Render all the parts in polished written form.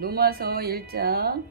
로마서 1장.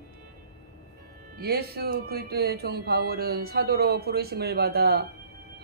예수 그리스도의 종 바울은 사도로 부르심을 받아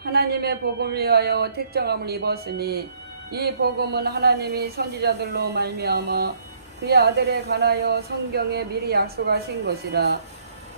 하나님의 복음을 위하여 택정함을 입었으니 이 복음은 하나님이 선지자들로 말미암아 그의 아들에 관하여 성경에 미리 약속하신 것이라.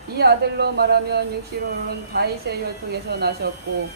이 아들로 말하면 육시로는 다윗의 혈통에서 나셨고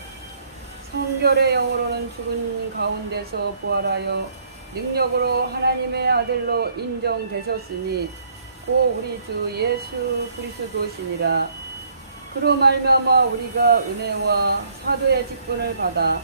성결의 영으로는 죽은 가운데서 부활하여 능력으로 하나님의 아들로 인정되셨으니 곧 우리 주 예수 그리스도시니라. 그로 말미암아 우리가 은혜와 사도의 직분을 받아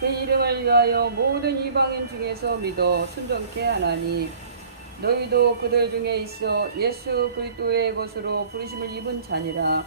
그 이름을 위하여 모든 이방인 중에서 믿어 순종케 하나니, 너희도 그들 중에 있어 예수 그리스도의 것으로 부르심을 입은 자니라.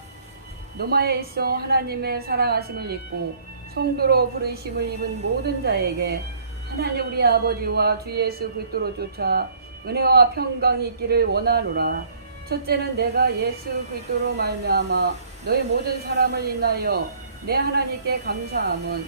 로마에 있어 하나님의 사랑하심을 입고 성도로 부르심을 입은 모든 자에게 하나님 우리 아버지와 주 예수 그리스도로 쫓아 은혜와 평강이 있기를 원하노라. 첫째는 내가 예수 그리스도로 말미암아 너희 모든 사람을 인하여 내 하나님께 감사함은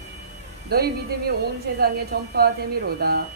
너희 믿음이 온 세상에 전파됨이로다.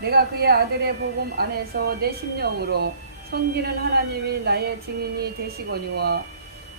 내가 그의 아들의 복음 안에서 내 심령으로 섬기는 하나님이 나의 증인이 되시거니와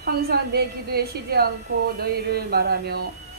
항상 내 기도에 쉬지 않고 너희를 말하며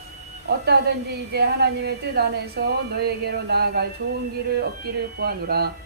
어떠하든지 이제 하나님의 뜻 안에서 너희에게로 나아갈 좋은 길을 얻기를 구하노라.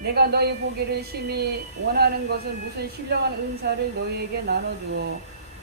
내가 너희 보기를 심히 원하는 것은 무슨 신령한 은사를 너희에게 나눠주어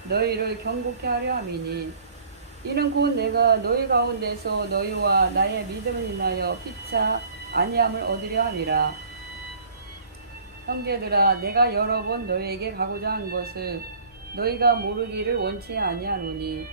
너희를 경고케 하려 함이니, 이는 곧 내가 너희 가운데서 너희와 나의 믿음을 인하여 피차 아니함을 얻으려 함이라. 형제들아, 내가 여러 번 너희에게 가고자 한 것을 너희가 모르기를 원치 아니하노니,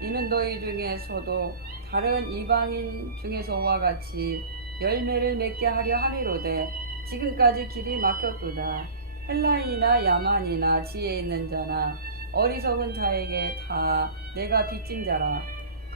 이는 너희 중에서도 다른 이방인 중에서와 같이 열매를 맺게 하려 함이로되 지금까지 길이 막혔도다. 헬라인이나 야만이나 지혜 있는 자나 어리석은 자에게 다 내가 빚진 자라.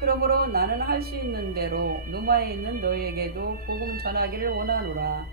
그러므로 나는 할 수 있는 대로 로마에 있는 너희에게도 복음 전하기를 원하노라.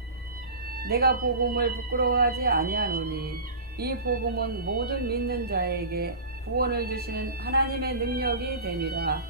내가 복음을 부끄러워하지 아니하노니 이 복음은 모든 믿는 자에게 구원을 주시는 하나님의 능력이 됨이라.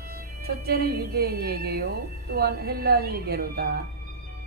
첫째는 유대인에게요 또한 헬라인에게로다.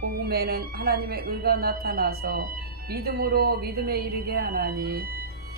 복음에는 하나님의 의가 나타나서 믿음으로 믿음에 이르게 하나니,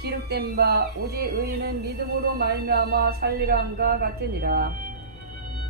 기록된 바 오직 의인은 믿음으로 말미암아 살리란가 같으니라.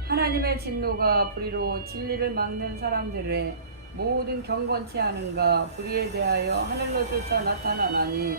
하나님의 진노가 불의로 진리를 막는 사람들의 모든 경건치 않은가 불의에 대하여 하늘로 쫓아 나타나나니,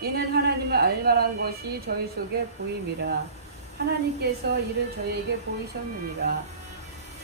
이는 하나님을 알만한 것이 저희 속에 보임이라. 하나님께서 이를 저희에게 보이셨느니라.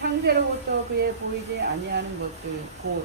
창세로부터 그의 보이지 아니하는 것들 곧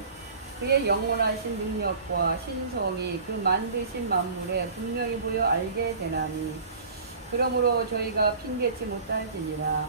그의 영원하신 능력과 신성이 그 만드신 만물에 분명히 보여 알게 되나니, 그러므로 저희가 핑계치 못할지니라.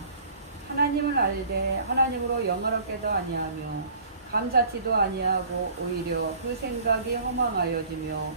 하나님을 알되 하나님으로 영화롭게도 아니하며 감사치도 아니하고 오히려 그 생각이 허망하여지며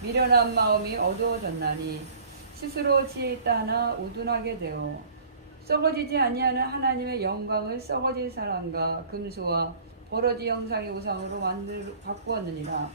미련한 마음이 어두워졌나니, 스스로 지혜 있다 하나 우둔하게 되어 썩어지지 아니하는 하나님의 영광을 썩어진 사람과 금수와 버러지 형상의 우상으로 바꾸었느니라.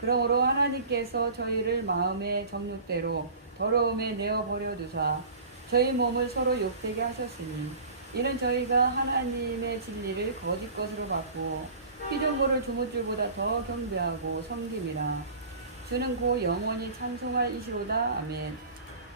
그러므로 하나님께서 저희를 마음의 정욕대로 더러움에 내어버려 두사 저희 몸을 서로 욕되게 하셨으니, 이는 저희가 하나님의 진리를 거짓 것으로 바꾸어 피조물을 주무줄보다 더 경배하고 섬김이라. 주는 곧 영원히 찬송할 이시로다. 아멘.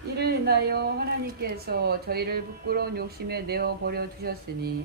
이를 인하여 하나님께서 저희를 부끄러운 욕심에 내어버려 두셨으니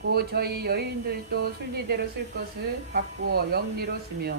곧 저희 여인들도 순리대로 쓸 것을 바꾸어 영리로 쓰며,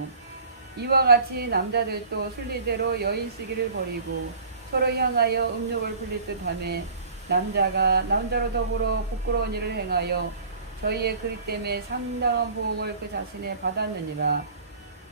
이와 같이 남자들도 순리대로 여인 쓰기를 버리고 서로 향하여 음욕을 불릴 듯하며, 남자가 남자로 더불어 부끄러운 일을 행하여 저희의 그리 때문에 상당한 보응을 그 자신에 받았느니라.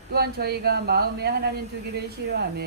또한 저희가 마음에 하나님 두기를 싫어하며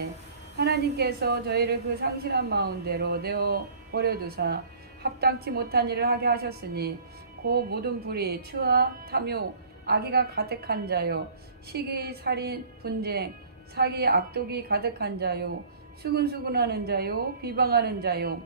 하나님께서 저희를 그 상실한 마음대로 내어버려 두사 합당치 못한 일을 하게 하셨으니, 그 모든 불의, 추와 탐욕, 악의가 가득한 자요, 시기, 살인, 분쟁, 사기, 악독이 가득한 자요, 수근수근하는 자요, 비방하는 자요,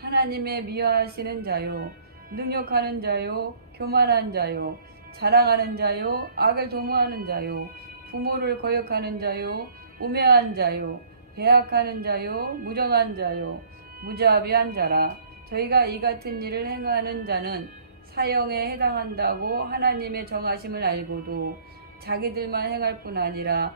하나님의 미워하시는 자요, 능욕하는 자요, 교만한 자요, 자랑하는 자요, 악을 도모하는 자요, 부모를 거역하는 자요, 우매한 자요, 배악하는 자요, 무정한 자요, 무자비한 자라. 저희가 이 같은 일을 행하는 자는 사형에 해당한다고 하나님의 정하심을 알고도 자기들만 행할 뿐 아니라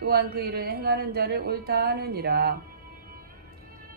또한 그 일을 행하는 자를 옳다 하느니라.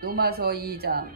로마서 2장.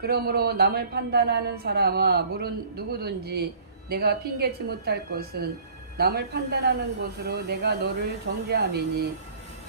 그러므로 남을 판단하는 사람아, 물은 누구든지 내가 핑계치 못할 것은 남을 판단하는 것으로 내가 너를 정죄함이니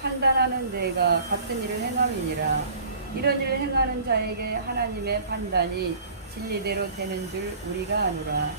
판단하는 내가 같은 일을 행함이니라. 이런 일을 행하는 자에게 하나님의 판단이 진리대로 되는 줄 우리가 아노라.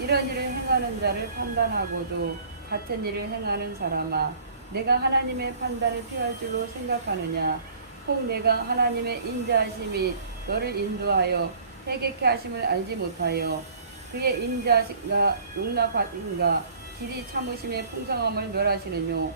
이런 일을 행하는 자를 판단하고도 같은 일을 행하는 사람아, 내가 하나님의 판단을 피할 줄로 생각하느냐? 혹 내가 하나님의 인자하심이 너를 인도하여 회개케 하심을 알지 못하여 그의 인자가 용납하신가 길이 참으심의 풍성함을 멸하시느뇨.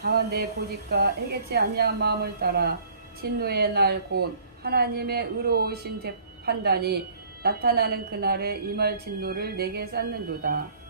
다만 내 고집과 회개치 아니한 마음을 따라 진노의 날 곧 하나님의 의로우신 판단이 나타나는 그날에 임할 진노를 내게 쌓는도다.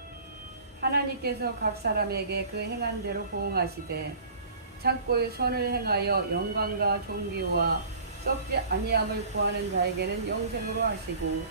하나님께서 각 사람에게 그 행한 대로 보응하시되 참고 선을 행하여 영광과 존귀와 썩지 아니함을 구하는 자에게는 영생으로 하시고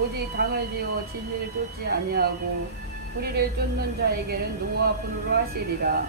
오직 당을 지어 진리를 쫓지 아니하고 불의를 쫓는 자에게는 노와 분으로 하시리라.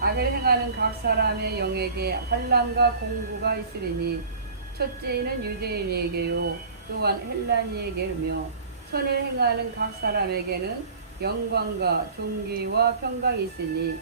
악을 행하는 각 사람의 영에게 환난과 공부가 있으리니 첫째는 유대인에게요 또한 헬라니에게며 선을 행하는 각 사람에게는 영광과 존귀와 평강이 있으니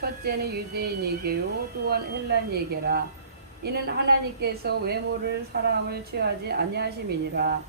첫째는 유대인에게요 또한 헬라니에게라. 이는 하나님께서 외모를 사람을 취하지 아니하심이니라.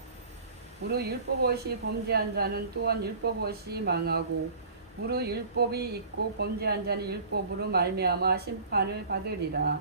무릇 율법 없이 범죄한 자는 또한 율법 없이 망하고 무릇 율법이 있고 범죄한 자는 율법으로 말미암아 심판을 받으리라.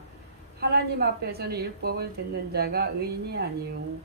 하나님 앞에서는 율법을 듣는 자가 의인이 아니요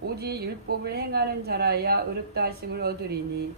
오직 율법을 행하는 자라야 의롭다 하심을 얻으리니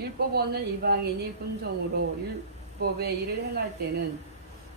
율법 없는 이방인이 분성으로 율법의 일을 행할 때는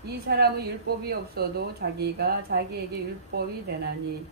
이 사람은 율법이 없어도 자기가 자기에게 율법이 되나니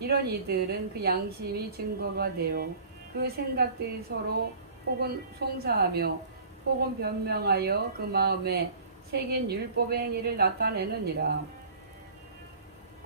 이런 이들은 그 양심이 증거가 되어 그 생각들이 서로 혹은 송사하며 혹은 변명하여 그 마음에 새긴 율법의 행위를 나타내느니라.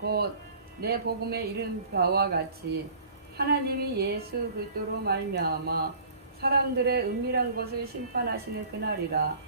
곧 내 복음에 이른 바와 같이 하나님이 예수 그리스도로 말미암아 사람들의 은밀한 것을 심판하시는 그날이라.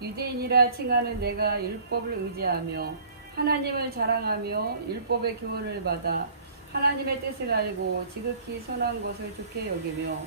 유대인이라 칭하는 내가 율법을 의지하며 하나님을 자랑하며 율법의 교훈을 받아 하나님의 뜻을 알고 지극히 선한 것을 좋게 여기며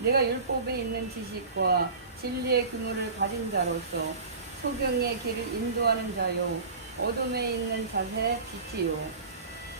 내가 율법에 있는 지식과 진리의 그물을 가진 자로서 소경의 길을 인도하는 자요 어둠에 있는 자세 빛이요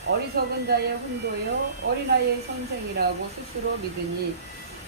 어리석은 자의 훈도요 어린아이의 선생이라고 스스로 믿으니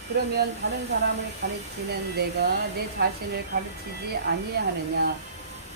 그러면 다른 사람을 가르치는 내가 내 자신을 가르치지 아니하느냐?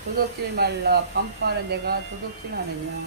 도둑질 말라 반포하는 내가 도둑질하느냐?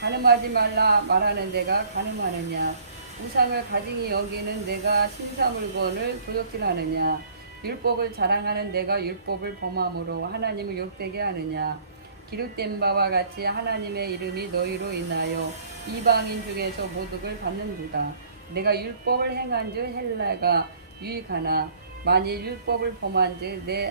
간음하지 말라 말하는 내가 간음하느냐? 우상을 가증히 여기는 내가 신사물건을 도둑질하느냐? 율법을 자랑하는 내가 율법을 범함으로 하나님을 욕되게 하느냐? 기록된 바와 같이 하나님의 이름이 너희로 인하여 이방인 중에서 모독을 받는도다. 내가 율법을 행한즉 헬라가 유익하나 만일 율법을 범한즉 내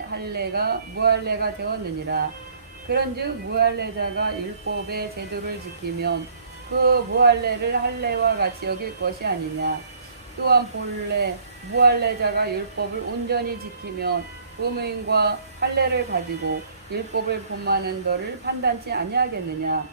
할례가 무할례가 되었느니라. 그런즉 무할례자가 율법의 제도를 지키면 그 무할례를 할례와 같이 여길 것이 아니냐. 또한 본래 무할례자가 율법을 온전히 지키면 의무인과 할례를 가지고 율법을 범하는 너를 판단치 아니하겠느냐.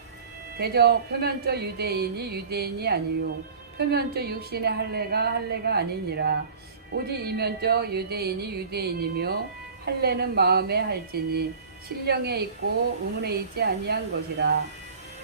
대저 표면적 유대인이 유대인이 아니요 표면적 육신의 할례가 아니니라. 오직 이면적 유대인이 유대인이며 할례는 마음에 할지니 신령에 있고 의문에 있지 아니한 것이라.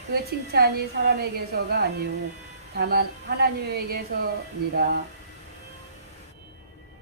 그 칭찬이 사람에게서가 아니요 다만 하나님에게서니라.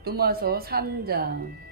로마서 3장.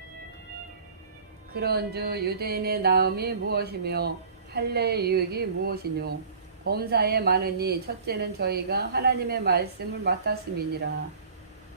그런즉 유대인의 나음이 무엇이며 할례의 유익이 무엇이뇨. 범사에 많으니 첫째는 저희가 하나님의 말씀을 맡았음이니라.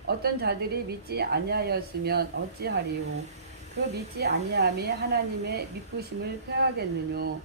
어떤 자들이 믿지 아니하였으면 어찌하리요. 그 믿지 아니함이 하나님의 미쁘심을 폐하겠느뇨.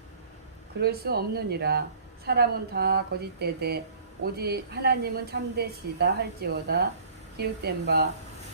그럴 수 없느니라. 사람은 다 거짓되되 오직 하나님은 참되시다 할지어다. 기록된 바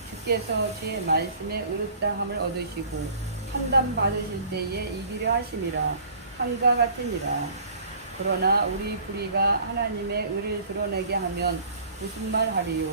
주께서 주의 말씀에 의롭다함을 얻으시고 판단 받으실 때에 이기려 하심이라. 한과 같으니라. 그러나 우리 불의가 하나님의 의를 드러내게 하면 무슨 말 하리요.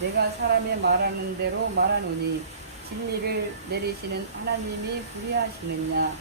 내가 사람의 말하는 대로 말하노니 진리를 내리시는 하나님이 불의하시느냐.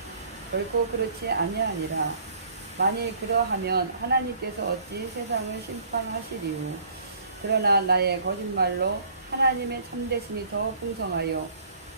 결코 그렇지 아니하니라. 만일 그러하면 하나님께서 어찌 세상을 심판하시리요. 그러나 나의 거짓말로 하나님의 참되심이 더 풍성하여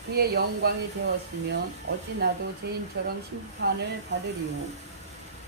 그의 영광이 되었으면 어찌 나도 죄인처럼 심판을 받으리요.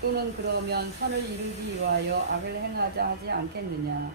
또는 그러면 선을 이루기 위하여 악을 행하자 하지 않겠느냐.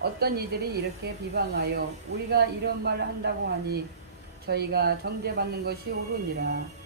어떤 이들이 이렇게 비방하여 우리가 이런 말을 한다고 하니 저희가 정죄받는 것이 옳으니라.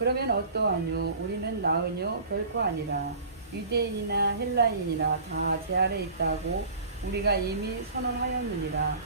그러면 어떠하뇨? 우리는 나으뇨? 결코 아니라. 유대인이나 헬라인이나 다 제 아래 있다고 우리가 이미 선언하였느니라.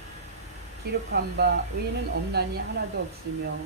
기록한 바 의인은 없나니 하나도 없으며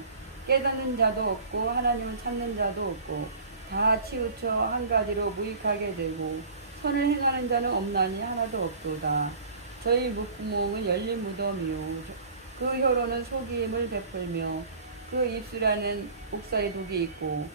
깨닫는 자도 없고 하나님을 찾는 자도 없고 다 치우쳐 한 가지로 무익하게 되고 선을 행하는 자는 없나니 하나도 없도다. 저희 목구멍은 열린 무덤이요 그 혀로는 속임을 베풀며 그 입술에는 옥사의 독이 있고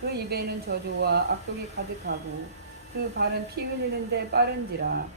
그 입에는 저주와 악독이 가득하고 그 발은 피 흘리는데 빠른지라.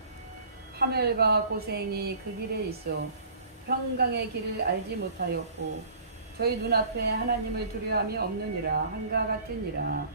파멸과 고생이 그 길에 있어 평강의 길을 알지 못하였고 저희 눈앞에 하나님을 두려움이 없느니라. 한가 같으니라.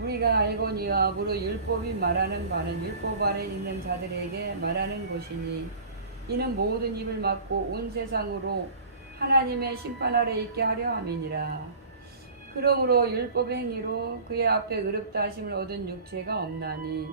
우리가 알거니와 무릇 율법이 말하는 바는 율법 아래 있는 자들에게 말하는 것이니 이는 모든 입을 막고 온 세상으로 하나님의 심판 아래 있게 하려 함이니라. 그러므로 율법의 행위로 그의 앞에 의롭다 하심을 얻은 육체가 없나니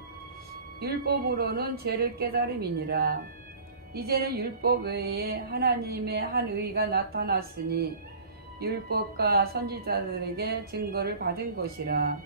율법으로는 죄를 깨달음이니라. 이제는 율법 외에 하나님의 한 의가 나타났으니 율법과 선지자들에게 증거를 받은 것이라.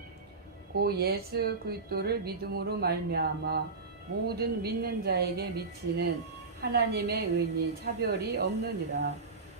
고 예수 그리스도를 믿음으로 말미암아 모든 믿는 자에게 미치는 하나님의 의니 차별이 없느니라.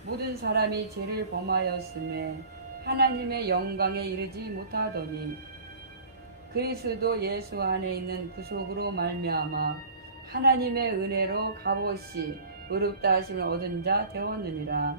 모든 사람이 죄를 범하였음에 하나님의 영광에 이르지 못하더니 그리스도 예수 안에 있는 구속으로 말미암아 하나님의 은혜로 값없이 의롭다 하심을 얻은 자 되었느니라.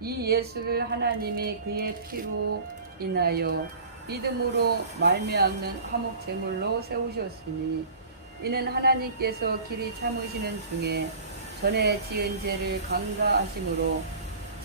이 예수를 하나님이 그의 피로 인하여 믿음으로 말미암는 화목 제물로 세우셨으니 이는 하나님께서 길이 참으시는 중에 전에 지은 죄를 강가하심으로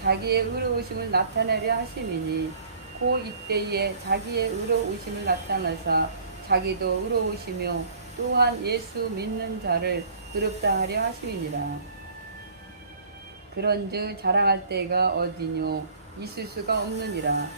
자기의 의로우심을 나타내려 하심이니 고 이때에 자기의 의로우심을 나타내사 자기도 의로우시며 또한 예수 믿는 자를 의롭다 하려 하심이니라. 그런즉 자랑할 때가 어디뇨? 있을 수가 없느니라.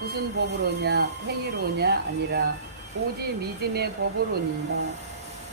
무슨 법으로냐? 행위로냐? 아니라 오직 믿음의 법으로니라.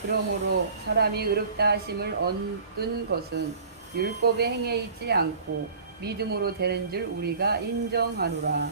그러므로 사람이 의롭다 하심을 얻은 것은 율법의 행위에 있지 않고 믿음으로 되는 줄 우리가 인정하노라.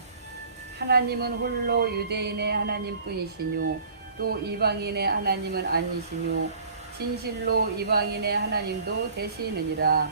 하나님은 홀로 유대인의 하나님뿐이시뇨 또 이방인의 하나님은 아니시뇨 진실로 이방인의 하나님도 되시느니라.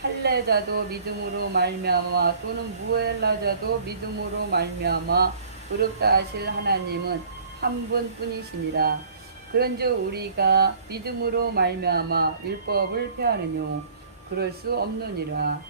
할례자도 믿음으로 말미암아 또는 무할례자도 믿음으로 말미암아 의롭다 하실 하나님은 한 분뿐이시니라. 그런즉 우리가 믿음으로 말미암아 율법을 폐하느뇨? 그럴 수 없느니라.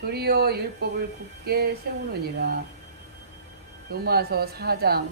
도리어 율법을 굳게 세우느니라. 로마서 4장.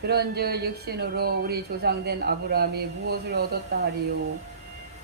그런즉 육신으로 우리 조상된 아브라함이 무엇을 얻었다 하리요?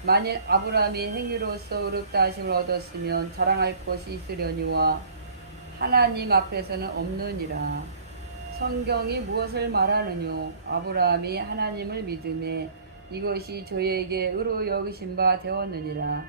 만일 아브라함이 행위로서 의롭다 하심을 얻었으면 자랑할 것이 있으려니와 하나님 앞에서는 없느니라. 성경이 무엇을 말하느뇨? 아브라함이 하나님을 믿음에 이것이 저에게 의로 여기신 바 되었느니라.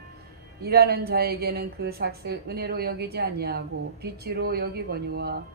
일하는 자에게는 그 삭을 은혜로 여기지 아니하고 빛으로 여기거니와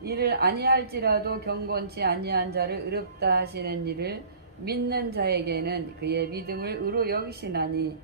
이를 아니할지라도 경건치 아니한 자를 의롭다 하시는 일을 믿는 자에게는 그의 믿음을 의로 여기시나니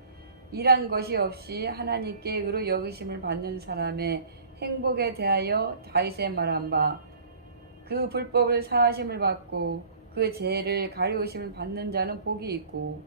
일한 것이 없이 하나님께 의로 여기심을 받는 사람의 행복에 대하여 다윗의 말한 바 그 불법을 사하심을 받고 그 죄를 가리우심을 받는 자는 복이 있고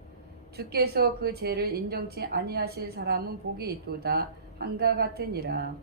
주께서 그 죄를 인정치 아니하실 사람은 복이 있도다 한가 같으니라.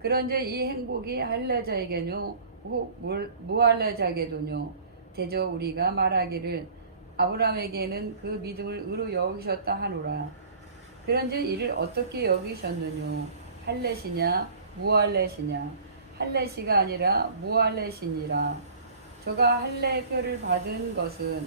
그런즉 이 행복이 할례자에게뇨 혹 무할례자에게도뇨? 대저 우리가 말하기를 아브라함에게는 그 믿음을 의로 여기셨다 하노라. 그런즉 이를 어떻게 여기셨느뇨? 할례시냐 무할례시냐? 할례시가 아니라 무할례시니라. 저가 할례표를 받은 것은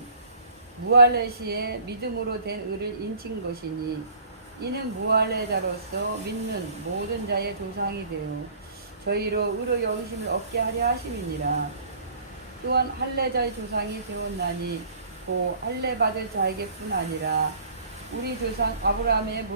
무할례시에 믿음으로 된 의를 인친 것이니 이는 무할례자로서 믿는 모든 자의 조상이 되어 저희로 의로 여기심을 얻게 하려 하심이니라. 또한 할례자의 조상이 되었나니 고 할례 받을 자에게뿐 아니라 우리 조상 아브라함의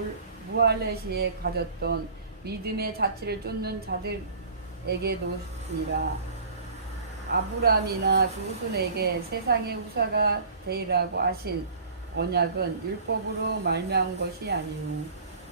무할례 시에 가졌던 믿음의 자취를 쫓는 자들에게도니라. 아브라함이나 그 후손에게 세상의 후사가 되리라고 하신 언약은 율법으로 말미암은 것이 아니요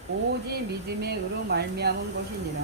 오직 믿음의 의로 말미암은 것이니라.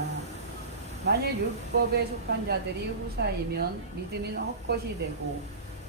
만일 율법에 속한 자들이 후사이면 믿음은 헛것이 되고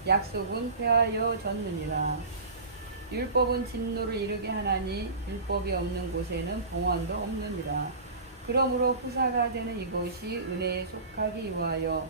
약속은 폐하여 졌느니라. 율법은 진노를 이루게 하나니 율법이 없는 곳에는 봉헌도 없느니라. 그러므로 후사가 되는 이것이 은혜에 속하기 위하여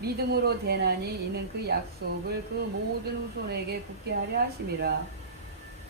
믿음으로 되나니 이는 그 약속을 그 모든 후손에게 굳게 하려 하심이라.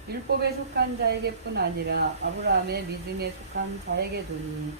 율법에 속한 자에게뿐 아니라 아브라함의 믿음에 속한 자에게도니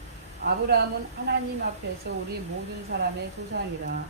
아브라함은 하나님 앞에서 우리 모든 사람의 조상이라.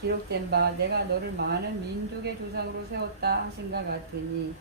기록된 바 내가 너를 많은 민족의 조상으로 세웠다 하신가 같으니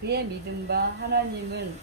그의 믿은 바 하나님은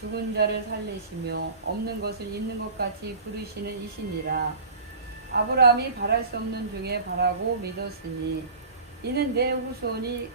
죽은 자를 살리시며 없는 것을 있는 것 같이 부르시는 이시니라. 아브라함이 바랄 수 없는 중에 바라고 믿었으니 이는 내 후손이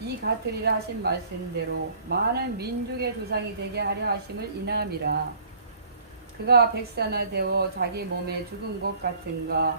이 같으리라 하신 말씀대로 많은 민족의 조상이 되게 하려 하심을 인함이라. 그가 백산화되어 자기 몸에 죽은 것 같은가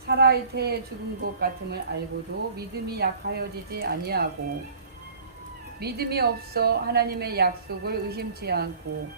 사라의 태에 죽은 것 같음을 알고도 믿음이 약하여지지 아니하고 믿음이 없어 하나님의 약속을 의심치 않고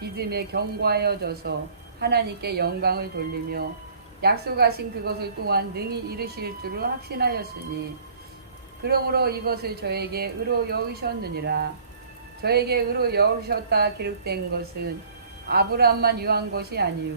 믿음에 견고하여져서 하나님께 영광을 돌리며 약속하신 그것을 또한 능히 이루실 줄을 확신하였으니 그러므로 이것을 저에게 의로 여기셨느니라. 저에게 의로 여기셨다 기록된 것은 아브라함만 유한 것이 아니요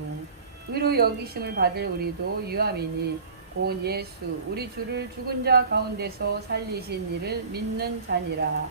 의로 여기심을 받을 우리도 유함이니 곧 예수 우리 주를 죽은 자 가운데서 살리신 이를 믿는 자니라.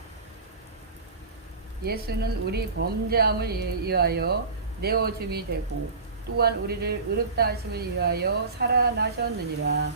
예수는 우리 범죄함을 위하여 내어줌이 되고 또한 우리를 의롭다 하심을 위하여 살아나셨느니라.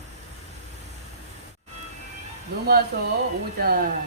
로마서 5장.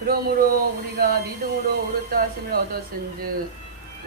그러므로 우리가 믿음으로 의롭다 하심을 얻었은즉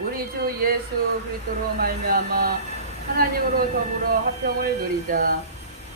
우리 주 예수 그리스도로 말미암아 하나님으로 더불어 화평을 누리자.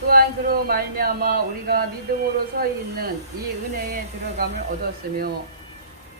또한 그로 말미암아 우리가 믿음으로 서 있는 이 은혜에 들어감을 얻었으며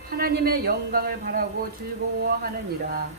하나님의 영광을 바라고 즐거워하느니라.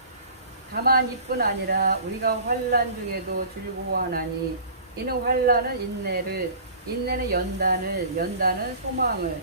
다만 이뿐 아니라 우리가 환난 중에도 즐거워하나니 이는 환난은 인내를 인내는 연단을 연단은 소망을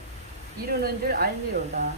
이루는 줄 알미로다.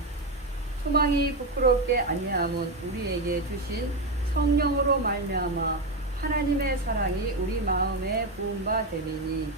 소망이 부끄럽게 아니함은 우리에게 주신 성령으로 말미암아 하나님의 사랑이 우리 마음에 부은 바 됨이니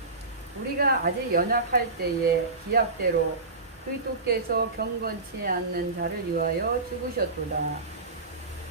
우리가 아직 연약할 때에 기약대로 그리스도께서 경건치 않는 자를 위하여 죽으셨도다.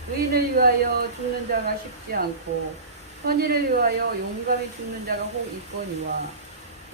의인을 위하여 죽는 자가 쉽지 않고 선인을 위하여 용감히 죽는 자가 혹 있거니와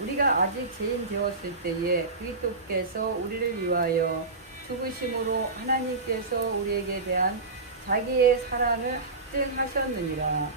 우리가 아직 죄인 되었을 때에 그리스도께서 우리를 위하여 죽으심으로 하나님께서 우리에게 대한 자기의 사랑을 확증하셨느니라.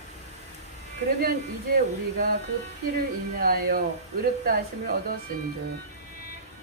그러면 이제 우리가 그 피를 인하여 의롭다 하심을 얻었은즉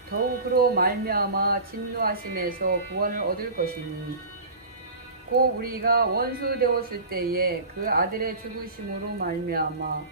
더욱 그로 말미암아 진노하심에서 구원을 얻을 것이니 곧 우리가 원수 되었을 때에 그 아들의 죽으심으로 말미암아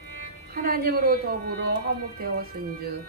하나님으로 더불어 화목되었은즉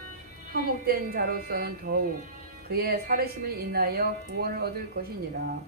화목된 자로서는 더욱 그의 살으심을 인하여 구원을 얻을 것이니라.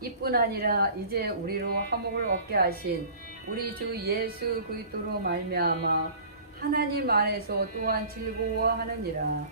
이뿐 아니라 이제 우리로 화목을 얻게 하신 우리 주 예수 그리스도로 말미암아 하나님 안에서 또한 즐거워하느니라.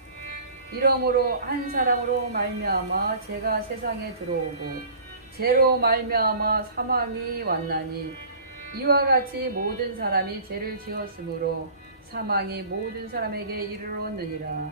이러므로 한 사람으로 말미암아 죄가 세상에 들어오고 죄로 말미암아 사망이 왔나니 이와 같이 모든 사람이 죄를 지었으므로 사망이 모든 사람에게 이르렀느니라.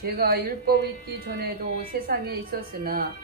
죄가 율법이 있기 전에도 세상에 있었으나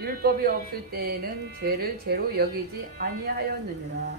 율법이 없을 때에는 죄를 죄로 여기지 아니하였느니라.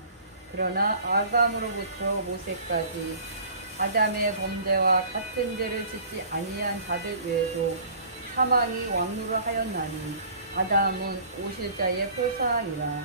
그러나 아담으로부터 모세까지 아담의 범죄와 같은 죄를 짓지 아니한 자들 외에도 사망이 왕노를 하였나니 아담은 오실 자의 표상이라.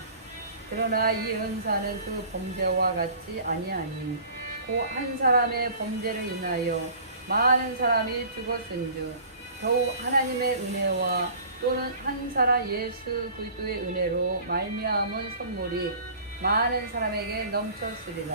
그러나 이 은사는 그 범죄와 같지 아니하니 곧 한 사람의 범죄를 인하여 많은 사람이 죽었은즉 더욱 하나님의 은혜와 또는 한 사람 예수 그리스도의 은혜로 말미암은 선물이 많은 사람에게 넘쳤으리라.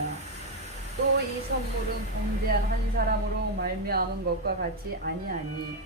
또 이 선물은 범죄한 한 사람으로 말미암은 것과 같이 아니하니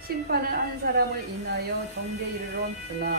심판은 한 사람을 인하여 정죄에 이르렀으나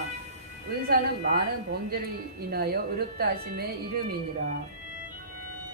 은사는 많은 범죄를 인하여 의롭다 하심의 이름이니라.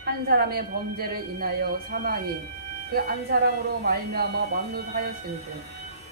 한 사람의 범죄를 인하여 사망이 그 한 사람으로 말미암아 왕노하였은즉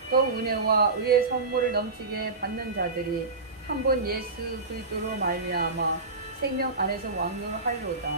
더 은혜와 의의 선물을 넘치게 받는 자들이 한 번 예수 그리스도로 말미암아 생명 안에서 왕노하리로다.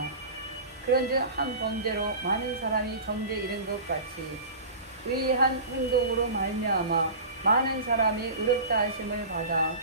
그런즉 한 범죄로 많은 사람이 정죄에 이른 것 같이 의한 행동으로 말미암아 많은 사람이 의롭다 하심을 받아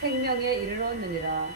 생명에 이르렀느니라.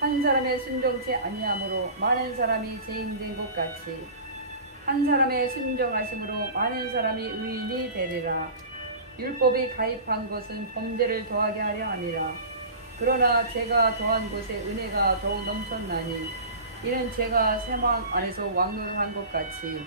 한 사람의 순종치 아니함으로 많은 사람이 죄인된 것 같이 한 사람의 순종하심으로 많은 사람이 의인이 되리라. 율법이 가입한 것은 범죄를 더하게 하려 함이라. 그러나 죄가 더한 곳에 은혜가 더욱 넘쳤나니 이는 죄가 사망 안에서 왕노한 것 같이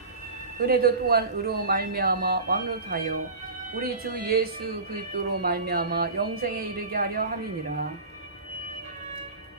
은혜도 또한 의로 말미암아 왕노하여 우리 주 예수 그리스도로 말미암아 영생에 이르게 하려 함이니라.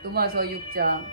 로마서 6장.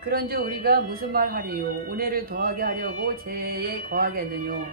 그런즉 우리가 무슨 말 하리요? 은혜를 더하게 하려고 죄에 거하겠느뇨?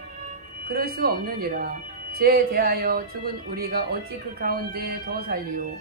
그럴 수 없느니라. 죄에 대하여 죽은 우리가 어찌 그 가운데 더 살리요?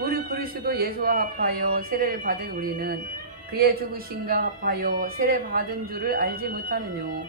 우리 그리스도 예수와 합하여 세례를 받은 우리는 그의 죽으심과 합하여 세례 받은 줄을 알지 못하느뇨?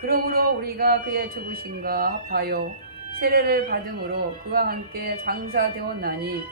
그러므로 우리가 그의 죽으심과 합하여 세례를 받음으로 그와 함께 장사되었나니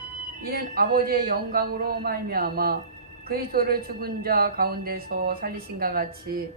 이는 아버지의 영광으로 말미암아 그리스도를 죽은 자 가운데서 살리신과 같이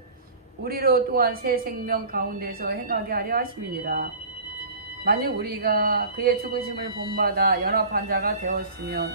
우리로 또한 새 생명 가운데서 행하게 하려 하심이니라. 만일 우리가 그의 죽으심을 본받아 연합한 자가 되었으면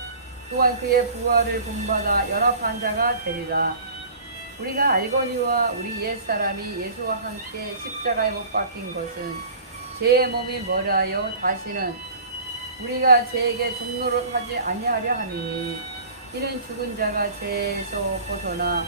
또한 그의 부활을 본받아 연합한 자가 되리라. 우리가 알거니와 우리 옛사람이 예수와 함께 십자가에 못 박힌 것은 죄의 몸이 멀어하여 다시는 우리가 죄에게 종노릇 하지 아니하려 함이니 이는 죽은 자가 죄에서 벗어나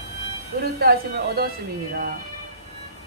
의롭다 하심을 얻었음이니라.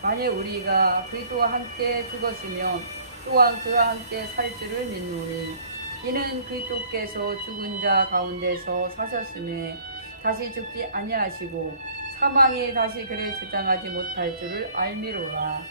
만일 우리가 그리스도와 함께 죽었으면 또한 그와 함께 살 줄을 믿노니 이는 그리스도께서 죽은 자 가운데서 사셨음에 다시 죽지 아니하시고 사망이 다시 그를 주장하지 못할 줄을 알미로라.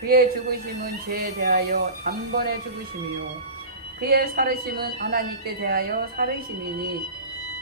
그의 죽으심은 죄에 대하여 단번에 죽으심이요 그의 살으심은 하나님께 대하여 살으심이니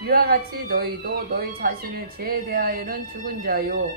이와 같이 너희도 너희 자신을 죄에 대하여는 죽은 자요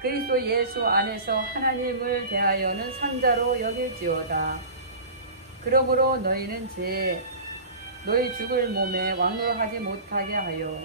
그리스도 예수 안에서 하나님을 대하여는 산 자로 여길지어다. 그러므로 너희는 너희 죽을 몸에 왕노하지 못하게 하여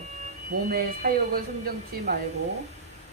몸의 사욕을 순종치 말고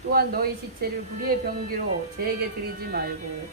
또한 너희 시체를 불의의 병기로 죄에게 드리지 말고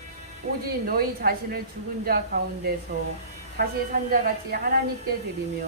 오직 너희 자신을 죽은 자 가운데서 다시 산 자같이 하나님께 드리며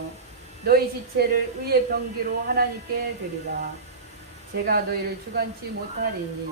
너희 지체를 의의 병기로 하나님께 드리라. 제가 너희를 주관치 못하리니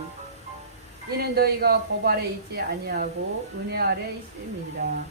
이는 너희가 법 아래 있지 아니하고 은혜 아래 있음이니라.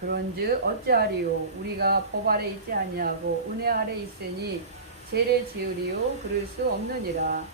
그런즉 어찌하리요? 우리가 법 아래 있지 아니하고 은혜 아래 있으니 죄를 지으리요? 그럴 수 없느니라.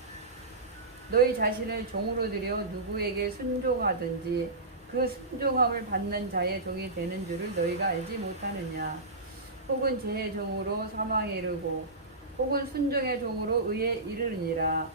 너희 자신을 종으로 들여 누구에게 순종하든지 그 순종함을 받는 자의 종이 되는 줄을 너희가 알지 못하느냐? 혹은 죄의 종으로 사망에 이르고 혹은 순종의 종으로 의에 이르느니라.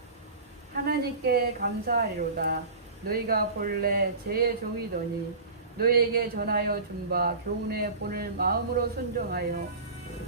하나님께 감사하리로다. 너희가 본래 죄의 종이더니 너희에게 전하여 준 바 교훈의 본을 마음으로 순종하여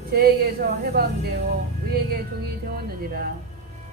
죄에게서 해방되어 의에게 종이 되었느니라.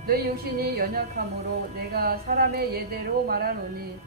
너희 육신이 연약함으로 내가 사람의 예대로 말하노니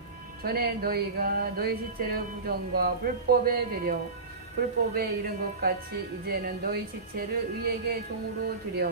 전에 너희가 너희 시체를 부정과 불법에 들여 불법에 이른 것 같이 이제는 너희 지체를 의에게 종으로 드려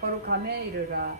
거룩함에 이르라.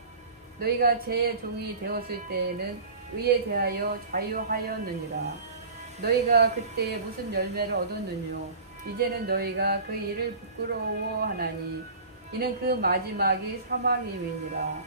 너희가 죄의 종이 되었을 때에는 의에 대하여 자유하였느니라. 너희가 그때에 무슨 열매를 얻었느뇨? 이제는 너희가 그 일을 부끄러워하나니 이는 그 마지막이 사망임이니라.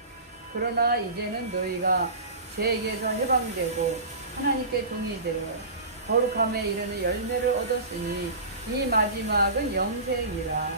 그러나 이제는 너희가 죄에게서 해방되고 하나님께 종이 되어 거룩함에 이르는 열매를 얻었으니 이 마지막은 영생이라.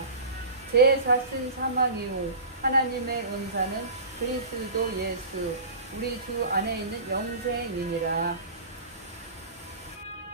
제 삭슨 사망 이후 하나님의 은사는 그리스도 예수 우리 주 안에 있는 영생이니라.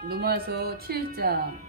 로마서 7장.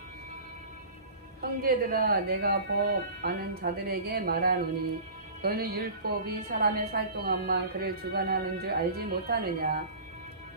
형제들아, 내가 법 아는 자들에게 말하노니 너는 율법이 사람의 살 동안만 그를 주관하는 줄 알지 못하느냐.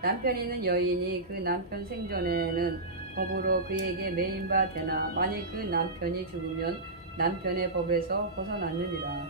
남편 있는 여인이 그 남편 생전에는 법으로 그에게 매인 바 되나 만일 그 남편이 죽으면 남편의 법에서 벗어났느니라.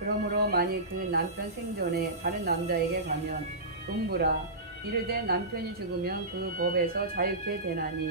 그러므로 만일 그 남편 생전에 다른 남자에게 가면 음부라. 이르되 남편이 죽으면 그 법에서 자유케 되나니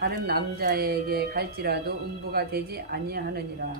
다른 남자에게 갈지라도 음부가 되지 아니하느니라.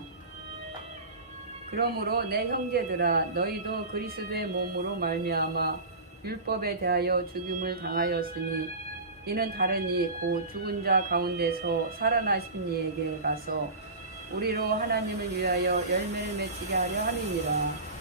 그러므로 내 형제들아, 너희도 그리스도의 몸으로 말미암아 율법에 대하여 죽임을 당하였으니 이는 다르니 곧 죽은 자 가운데서 살아나신 이에게 가서 우리로 하나님을 위하여 열매를 맺히게 하려 함이니라.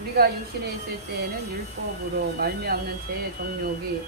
우리가 육신에 있을 때에는 율법으로 말미암는 죄의 정욕이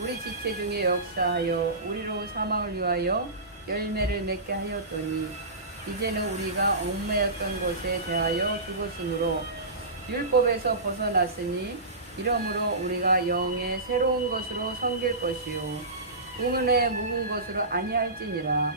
우리 지체 중에 역사하여 우리로 사망을 위하여 열매를 맺게 하였더니 이제는 우리가 얽매였던 것에 대하여 죽었으므로 율법에서 벗어났으니 이러므로 우리가 영의 새로운 것으로 섬길 것이요 의문의 묵은 것으로 아니할지니라.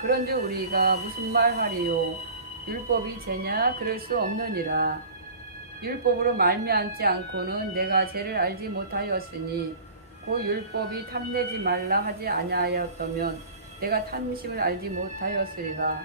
그런즉 우리가 무슨 말하리요? 율법이 죄냐? 그럴 수 없느니라. 율법으로 말미암지 않고는 내가 죄를 알지 못하였으니 그 율법이 탐내지 말라 하지 아니하였다면 내가 탐심을 알지 못하였으리라.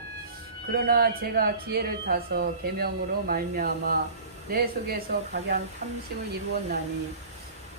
그러나 제가 기회를 타서 계명으로 말미암아 내 속에서 각양 탐심을 이루었나니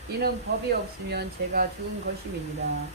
이는 법이 없으면 제가 죽은 것임이니라.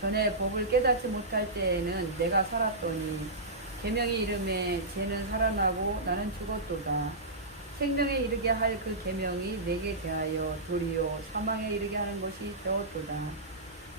전에 법을 깨닫지 못할 때에는 내가 살았더니 계명이 이름에 죄는 살아나고 나는 죽었도다. 생명에 이르게 할 그 계명이 내게 대하여 도리어 사망에 이르게 하는 것이 되었도다.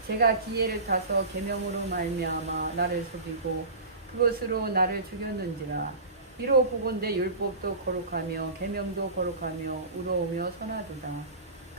제가 기회를 타서 계명으로 말미암아 나를 속이고 그것으로 나를 죽였는지라. 비록 보건대 율법도 거룩하며 계명도 거룩하며 의로우며 선하도다.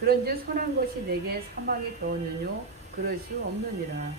그런즉 선한 것이 내게 사망이 되었느뇨? 그럴 수 없느니라.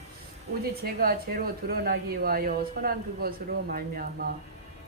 오직 제가 죄로 드러나기 위하여 선한 그것으로 말미암아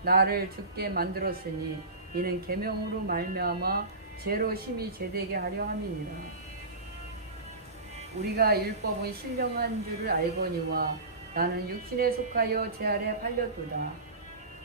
나를 죽게 만들었으니 이는 계명으로 말미암아 죄로 심히 죄되게 하려 함이니라. 우리가 율법은 신령한 줄을 알거니와 나는 육신에 속하여 죄 아래 팔렸도다.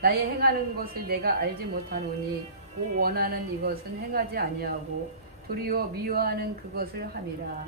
나의 행하는 것을 내가 알지 못하노니 곧 원하는 이것은 행하지 아니하고 도리어 미워하는 그것을 함이라.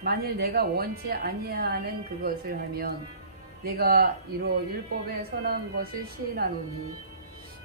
만일 내가 원치 아니하는 그것을 하면 내가 이로 율법의 선한 것을 시인하노니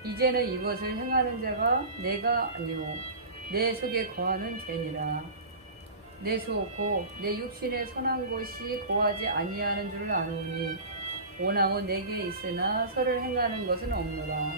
이제는 이것을 행하는 자가 내가 아니오 내 속에 거하는 죄니라. 내 속 곧 내 육신에 선한 것이 거하지 아니하는 줄 아노니 원함은 내게 있으나 선을 행하는 것은 없노라.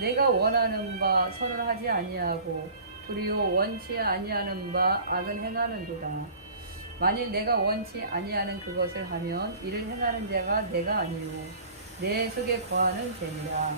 내가 원하는 바 선을 하지 아니하고 도리어 원치 아니하는 바 악은 행하는도다. 만일 내가 원치 아니하는 그것을 하면 이를 행하는 자가 내가 아니오 내 속에 거하는 죄니라.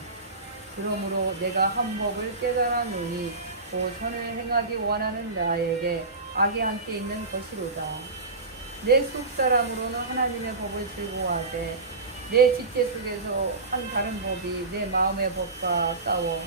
그러므로 내가 한 법을 깨달았노니 곧 선을 행하기 원하는 자에게 악이 함께 있는 것이로다. 내 속사람으로는 하나님의 법을 즐거워하되 내 지체 속에서 한 다른 법이 내 마음의 법과 싸워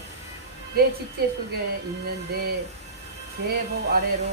내 지체 속에 있는 내 죄의 법 아래로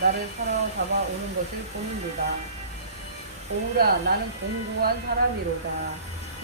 나를 사로잡아 오는 것을 보는도다. 오라, 나는 공고한 사람이로다.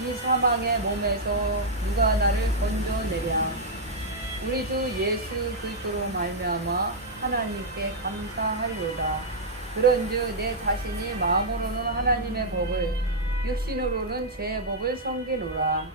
이 사망의 몸에서 누가 나를 건져내랴. 우리 주 예수 그리스도로 말미암아 하나님께 감사하리로다. 그런즉 내 자신이 마음으로는 하나님의 법을 육신으로는 죄의 법을 섬기노라.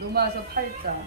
로마서 8장.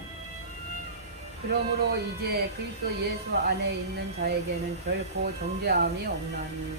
그러므로 이제 그리스도 예수 안에 있는 자에게는 결코 정죄함이 없나니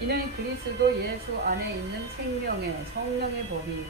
이는 그리스도 예수 안에 있는 생명의 성령의 법이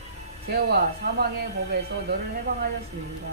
죄와 사망의 법에서 너를 해방하였습니다.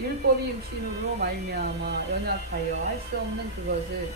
율법이 육신으로 말미암아 연약하여 할 수 없는 그것을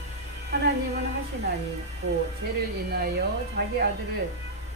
하나님은 하시나니 곧 죄를 인하여 자기 아들을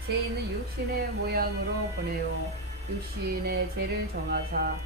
죄 있는 육신의 모양으로 보내어 육신의 죄를 정하사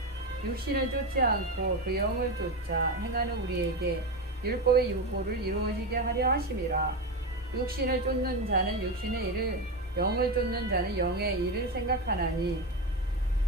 육신을 쫓지 않고 그 영을 쫓아 행하는 우리에게 율법의 요구를 이루어지게 하려 하심이라. 육신을 쫓는 자는 육신의 일을, 영을 쫓는 자는 영의 일을 생각하나니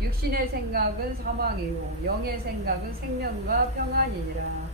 육신의 생각은 사망이요 영의 생각은 생명과 평안이니라.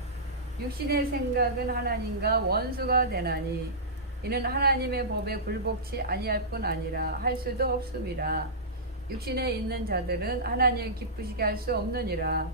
육신의 생각은 하나님과 원수가 되나니 이는 하나님의 법에 굴복치 아니할 뿐 아니라 할 수도 없음이라. 육신에 있는 자들은 하나님을 기쁘시게 할 수 없느니라.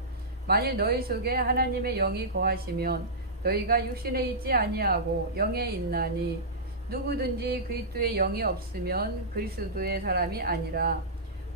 만일 너희 속에 하나님의 영이 거하시면 너희가 육신에 있지 아니하고 영에 있나니 누구든지 그리스도의 영이 없으면 그리스도의 사람이 아니라.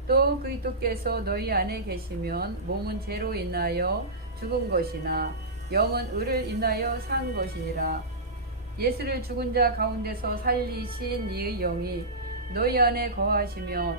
또 그리스도께서 너희 안에 계시면 몸은 죄로 인하여 죽은 것이나 영은 의를 인하여 산 것이니라. 예수를 죽은 자 가운데서 살리신 이의 영이 너희 안에 거하시면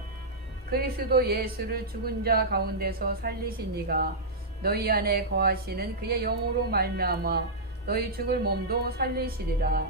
그리스도 예수를 죽은 자 가운데서 살리신 이가 너희 안에 거하시는 그의 영으로 말미암아 너희 죽을 몸도 살리시리라.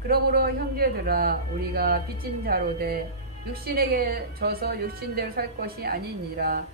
그러므로 형제들아, 우리가 빚진 자로되 육신에게 져서 육신대로 살 것이 아니니라.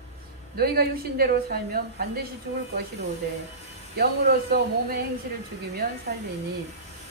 너희가 육신대로 살면 반드시 죽을 것이로되 영으로서 몸의 행실을 죽이면 살리니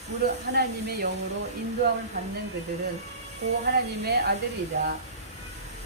무릇 하나님의 영으로 인도함을 받는 그들은 곧 하나님의 아들이라.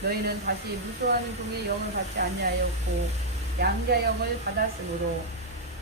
너희는 다시 무수하는 종의 영을 받지 아니하였고 양자 영을 받았으므로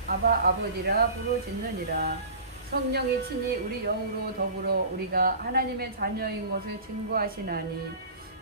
아바 아버지라 부르짖느니라. 성령이 친히 우리 영으로 더불어 우리가 하나님의 자녀인 것을 증거하시나니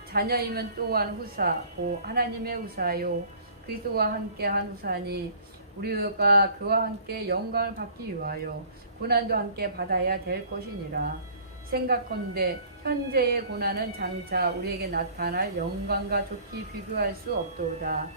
자녀이면 또한 후사 곧 하나님의 후사요 그리스도와 함께한 후사니 우리가 그와 함께 영광을 받기 위하여 고난도 함께 받아야 될 것이니라. 생각컨대 현재의 고난은 장차 우리에게 나타날 영광과 좋게 비교할 수 없도다.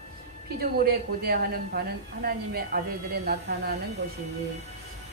피조물에 고대하는 바는 하나님의 아들들에 나타나는 것이니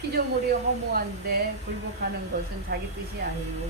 피조물이 허무한데 굴복하는 것은 자기 뜻이 아니고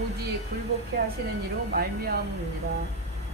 오직 굴복해 하시는 이로 말미암으니라.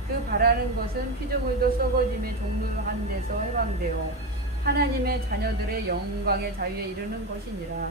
그 바라는 것은 피조물도 썩어짐의 종류한 데서 해방되어 하나님의 자녀들의 영광의 자유에 이르는 것이니라.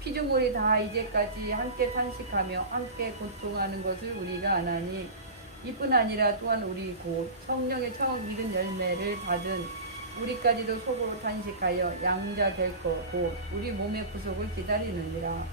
피조물이 다 이제까지 함께 탄식하며 함께 고통하는 것을 우리가 아나니 이뿐 아니라 또한 우리 곧 성령의 처음 익은 열매를 받은 우리까지도 속으로 탄식하여 양자 될 거고 우리 몸의 구속을 기다리느니라.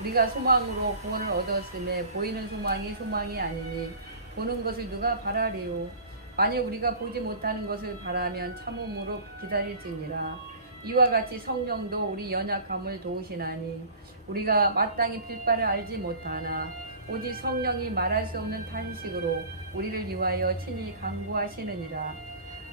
우리가 소망으로 구원을 얻었음에 보이는 소망이 아니니 보는 것을 누가 바라리요. 만일 우리가 보지 못하는 것을 바라면 참음으로 기다릴지니라. 이와 같이 성령도 우리 연약함을 도우시나니 우리가 마땅히 빌 바를 알지 못하나 오직 성령이 말할 수 없는 탄식으로 우리를 위하여 친히 간구하시느니라.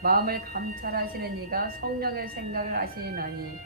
마음을 감찰하시는 이가 성령의 생각을 아시나니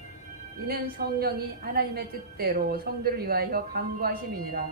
이는 성령이 하나님의 뜻대로 성도를 위하여 간구하심이니라.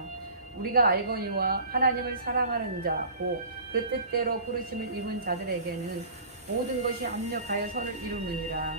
우리가 알거니와 하나님을 사랑하는 자 곧 그 뜻대로 부르심을 입은 자들에게는 모든 것이 합력하여 선을 이루느니라.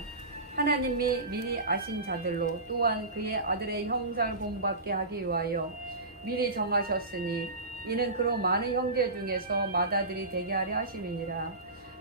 하나님이 미리 아신 자들로 또한 그의 아들의 형상을 본받게 하기 위하여 미리 정하셨으니 이는 그로 많은 형제 중에서 맏아들이 되게 하려 하심이니라.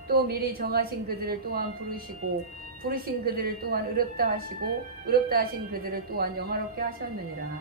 또 미리 정하신 그들을 또한 부르시고 부르신 그들을 또한 의롭다 하시고 의롭다 하신 그들을 또한 영화롭게 하셨느니라.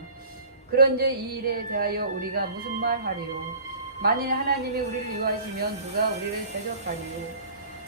그런즉 이 일에 대하여 우리가 무슨 말 하리요? 만일 하나님이 우리를 위하시면 누가 우리를 대적하리요?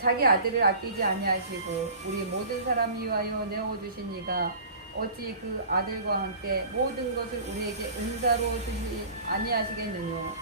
자기 아들을 아끼지 아니하시고 우리 모든 사람 위하여 내어주신 이가 어찌 그 아들과 함께 모든 것을 우리에게 은사로 주시 아니하시겠느냐?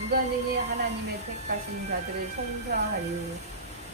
누가 능히 하나님의 택하신 자들을 송사하리요?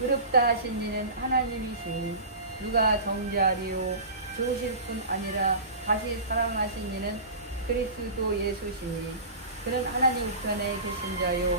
의롭다 하신 이는 하나님이시니 누가 정죄하리요? 좋으실 뿐 아니라 다시 사랑하신 이는 그리스도 예수시니 그는 하나님 우편에 계신 자요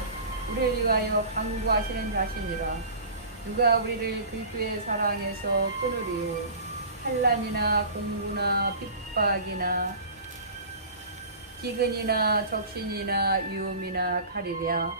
우리를 위하여 간구하시는 자시니라. 누가 우리를 그리스도의 사랑에서 끊으리요? 환난이나 공고나 핍박이나 기근이나 적신이나 위험이나 칼이랴.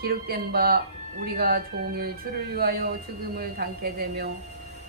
기록된 바 우리가 종일 주를 위하여 죽음을 당케 되며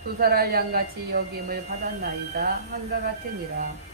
도살할 양같이 여김을 받았나이다 한가 같으니라.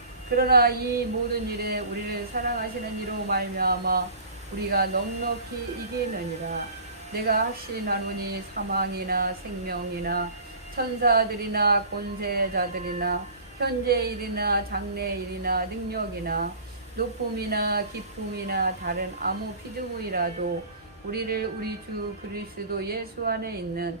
그러나 이 모든 일에 우리를 사랑하시는 이로 말미암아 우리가 넉넉히 이기느니라. 내가 확신하노니 사망이나 생명이나 천사들이나 권세자들이나 현재일이나 장래일이나 능력이나 높음이나 깊음이나 다른 아무 피조물이라도 우리를 우리 주 그리스도 예수 안에 있는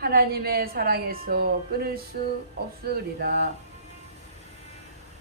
하나님의 사랑에서 끊을 수 없으리라.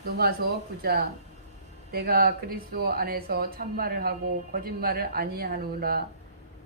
로마서 9장. 내가 그리스도 안에서 참말을 하고 거짓말을 아니하노라.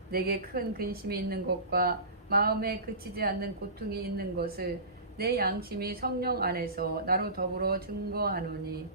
내게 큰 근심이 있는 것과 마음에 그치지 않는 고통이 있는 것을 내 양심이 성령 안에서 나로 더불어 증거하노니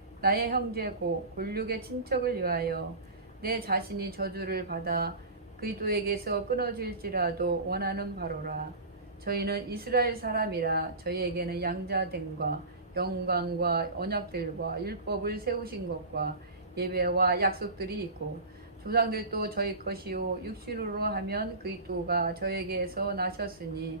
나의 형제고 골육의 친척을 위하여 내 자신이 저주를 받아 그리스도에게서 끊어질지라도 원하는 바로라. 저희는 이스라엘 사람이라 저희에게는 양자됨과 영광과 언약들과 율법을 세우신 것과 예배와 약속들이 있고 조상들도 저희 것이요 육신으로 하면 그리스도가 저에게서 나셨으니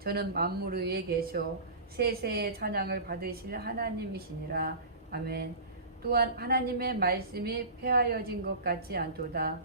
저는 만물 위에 계셔 세세의 찬양을 받으실 하나님이시니라. 아멘. 또한 하나님의 말씀이 폐하여진 것 같지 않도다.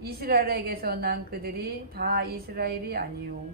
이스라엘에게서 난 그들이 다 이스라엘이 아니요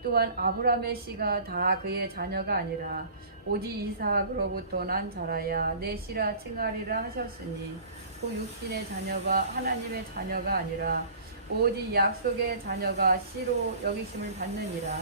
또한 아브라함의 씨가 다 그의 자녀가 아니라 오직 이삭으로부터 난 자라야 내 씨라 칭하리라 하셨으니 그 육신의 자녀가 하나님의 자녀가 아니라 오직 약속의 자녀가 씨로 여기심을 받느니라.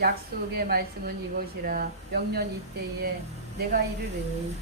약속의 말씀은 이것이라. 명년 이때에 내가 이르르니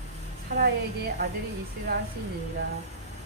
사라에게 아들이 있으라 하시니라.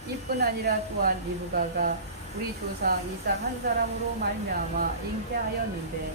이뿐 아니라 또한 리브가가 우리 조상 이삭 한 사람으로 말미암아 잉태하였는데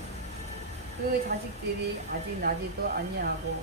그 자식들이 아직 나지도 아니하고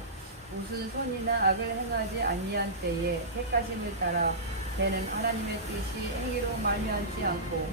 무슨 선이나 악을 행하지 아니한 때에 택하심을 따라 되는 하나님의 뜻이 행위로 말미암지 않고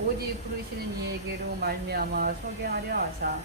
오직 부르시는 이에게로 말미암아 서게 하려 하사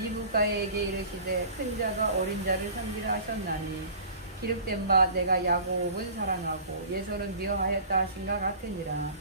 리브가에게 이르시되 큰 자가 어린 자를 섬기라 하셨나니 기록된 바 내가 야곱은 사랑하고 예서는 미워하였다 하신가 같으니라.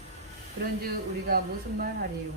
그런즉 우리가 무슨 말하리요?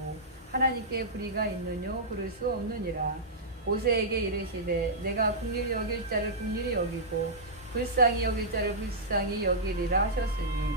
하나님께 불의가 있느뇨? 그럴 수 없느니라. 모세에게 이르시되 내가 긍휼히 여길 자를 긍휼히 여기고 불쌍히 여길 자를 불쌍히 여기리라 하셨으니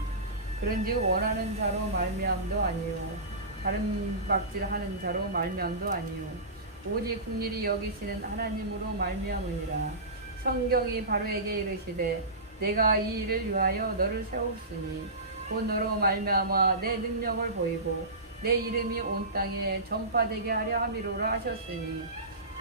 그런즉 원하는 자로 말미암도 아니요 다른 박질하는 자로 말미암도 아니요 오직 긍휼히 여기시는 하나님으로 말미암으니라. 성경이 바로에게 이르시되 내가 이 일을 위하여 너를 세웠으니 곧 너로 말미암아 내 능력을 보이고 내 이름이 온 땅에 전파되게 하려 함이로라 하셨으니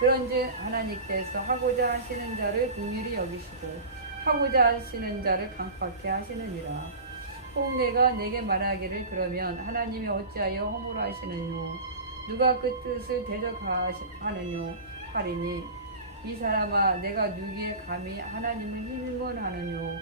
그런즉 하나님께서 하고자 하시는 자를 긍휼히 여기시고 하고자 하시는 자를 강팍케 하시느니라. 혹 내가 내게 말하기를 그러면 하나님이 어찌하여 허물어 하시느뇨? 누가 그 뜻을 대적하느뇨? 하리니 이 사람아 내가 누구에 감히 하나님을 힐문하느뇨?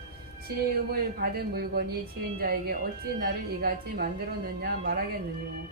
지음을 받은 물건이 지은 자에게 어찌 나를 이같이 만들었느냐 말하겠느뇨?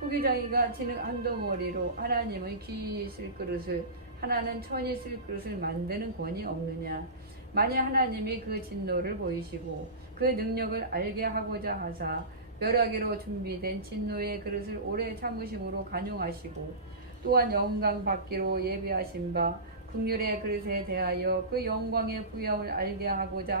토기장이가 지는 한덩어리로 하나님은 귀 있을 그릇을 하나는 천이 있을 그릇을 만드는 권이 없느냐? 만약 하나님이 그 진노를 보이시고 그 능력을 알게 하고자 하사 멸하기로 준비된 진노의 그릇을 오래 참으심으로 간용하시고 또한 영광 받기로 예비하신 바 긍휼의 그릇에 대하여 그 영광의 부여를 알게 하고자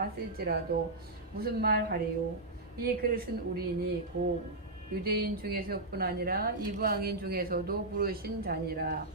하실지라도 무슨 말하리요? 이 그릇은 우리니 곧 유대인 중에서뿐 아니라 이방인 중에서도 부르신 자니라.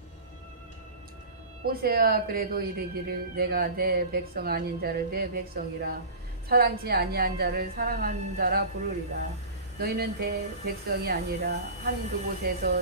호세아 그래도 이르기를 내가 내 백성 아닌 자를 내 백성이라 사랑치 아니한 자를 사랑하는 자라 부르리라. 너희는 내 백성이 아니라 한 그곳에서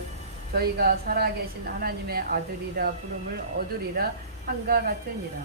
저희가 살아계신 하나님의 아들이라 부름을 얻으리라 한가 같으니라.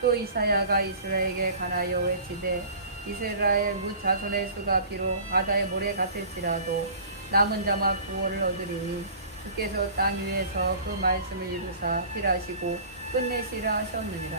또 이사야가 이스라엘에게 관하여 외치되 이스라엘 뭇 자손의 수가 비록 바다의 모래 같을지라도 남은 자만 구원을 얻으리니 주께서 땅 위에서 그 말씀을 이루사 필하시고 끝내시라 하셨느니라.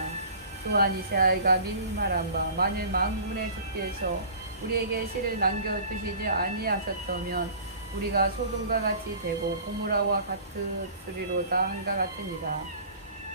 또한 이사야가 미리 말한 바 만일 만군의 주께서 우리에게 씨를 남겨두시지 아니하셨다면 우리가 소돔과 같이 되고 고모라와 같으리로다 한가 같으니라.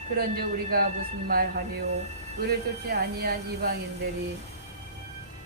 그런즉 우리가 무슨 말하리요? 의를 쫓지 아니한 이방인들이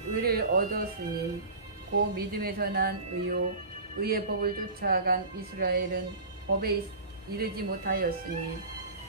의를 얻었으니 곧 믿음에서 난 의요 의의 법을 쫓아간 이스라엘은 법에 이르지 못하였으니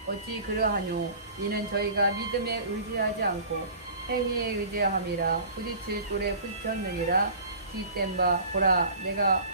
어찌 그러하뇨? 이는 저희가 믿음에 의지하지 않고 행위에 의지함이라. 부딪힐 돌에 붙였느니라. 기입된 바 보라 내가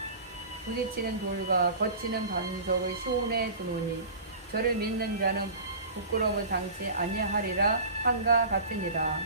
부딪히는 돌과 거치는 반석을 시온에 두노니 저를 믿는 자는 부끄러움을 당치 아니하리라 한가 같으니라.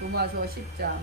로마서 10장.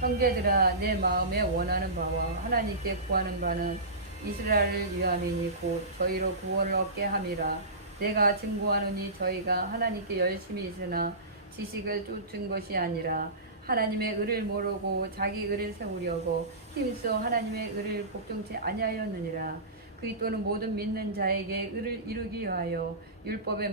형제들아 내 마음에 원하는 바와 하나님께 구하는 바는 이스라엘을 위함이니 곧 저희로 구원을 얻게 함이라. 내가 증거하노니 저희가 하나님께 열심히 있으나 지식을 쫓은 것이 아니라 하나님의 의를 모르고 자기 의를 세우려고 힘써 하나님의 의를 복종치 아니하였느니라. 그리스도는 모든 믿는 자에게 의를 이루기 위하여 율법의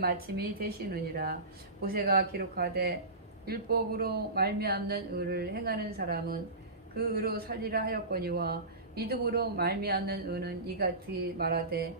마침이 되시느니라. 모세가 기록하되 율법으로 말미암는 의를 행하는 사람은 그 의로 살리라 하였거니와 믿음으로 말미암는 의는 이같이 말하되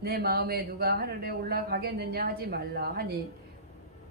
내 마음에 누가 하늘에 올라가겠느냐 하지 말라 하니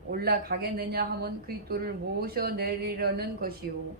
올라가겠느냐 하면 그리스도를 모셔 내리려는 것이요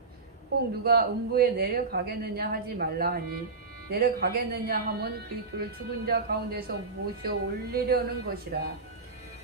혹 누가 음부에 내려가겠느냐 하지 말라 하니 내려가겠느냐 하면 그리스도를 죽은 자 가운데서 모셔 올리려는 것이라.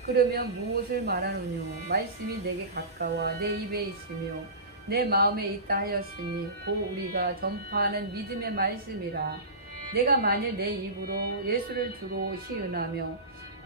그러면 무엇을 말하느뇨? 말씀이 내게 가까워 내 입에 있으며 내 마음에 있다 하였으니 곧 우리가 전파하는 믿음의 말씀이라. 내가 만일 내 입으로 예수를 주로 시은하며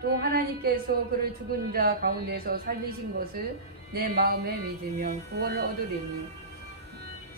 또 하나님께서 그를 죽은 자 가운데서 살리신 것을 내 마음에 믿으면 구원을 얻으리니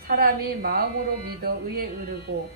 사람이 마음으로 믿어 의에 이르고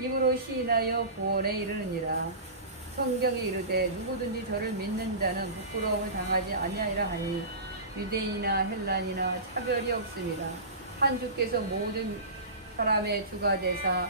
입으로 시인하여 구원에 이르느니라. 성경에 이르되 누구든지 저를 믿는 자는 부끄러움을 당하지 아니하리라 하니 유대인이나 헬란이나 차별이 없습니다. 한 주께서 모든 사람의 주가 되사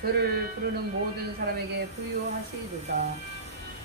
저를 부르는 모든 사람에게 부유하시리로다.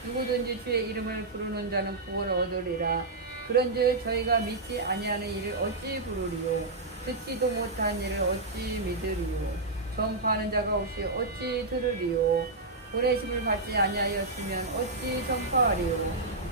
누구든지 주의 이름을 부르는 자는 구원을 얻으리라. 그런즉 저희가 믿지 아니하는 일을 어찌 부르리요? 듣지도 못한 일을 어찌 믿으리요? 전파하는 자가 없이 어찌 들으리요? 보내심을 받지 아니하였으면 어찌 전파하리요?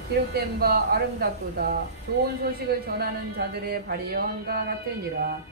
기록된 바 아름답도다. 좋은 소식을 전하는 자들의 발이여 한과 같으니라.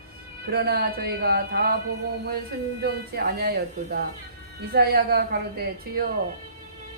그러나 저희가 다 복음을 순종치 아니하였도다. 이사야가 가로되 주여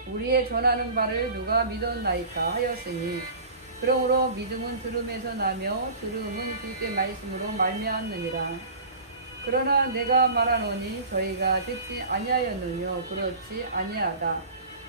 우리의 전하는 바를 누가 믿었나이까 하였으니 그러므로 믿음은 들음에서 나며 들음은 그리스도의 말씀으로 말미암느니라. 그러나 내가 말하노니 저희가 듣지 아니하였느뇨? 그렇지 아니하다.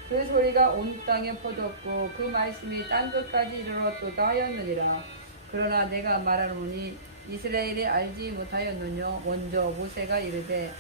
그 소리가 온 땅에 퍼졌고 그 말씀이 땅끝까지 이르렀도다 하였느니라. 그러나 내가 말하노니 이스라엘이 알지 못하였느뇨? 먼저 모세가 이르되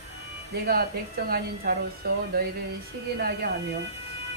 내가 백성 아닌 자로서 너희를 시기나게 하며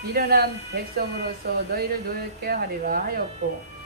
미련한 백성으로서 너희를 노엽게 하리라 하였고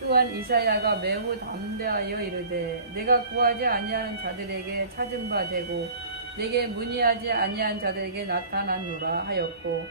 또한 이사야가 매우 담대하여 이르되 내가 구하지 아니하는 자들에게 찾은 바 되고 내게 문의하지 아니한 자들에게 나타났노라 하였고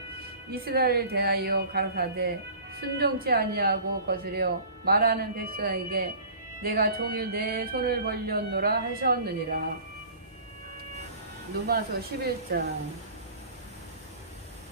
이스라엘을 대하여 가라사대 순종치 아니하고 거스려 말하는 백성에게 내가 종일 내 손을 벌렸노라 하셨느니라. 로마서 11장.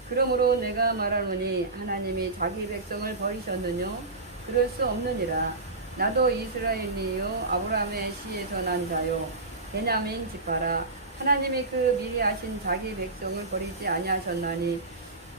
그러므로 내가 말하노니 하나님이 자기 백성을 버리셨느뇨? 그럴 수 없느니라. 나도 이스라엘이요 아브라함의 씨에서 난 자요 베냐민 지파라. 하나님이 그 미리 하신 자기 백성을 버리지 아니하셨나니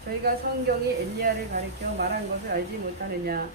저희가 성경이 엘리야를 가리켜 말한 것을 알지 못하느냐?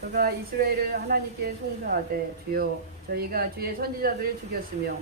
저가 이스라엘을 하나님께 송사하되 주여 저희가 주의 선지자들을 죽였으며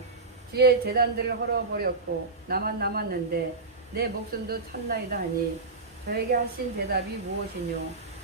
주의 제단들을 헐어버렸고 나만 남았는데 내 목숨도 참나이다 하니 저에게 하신 대답이 무엇이뇨?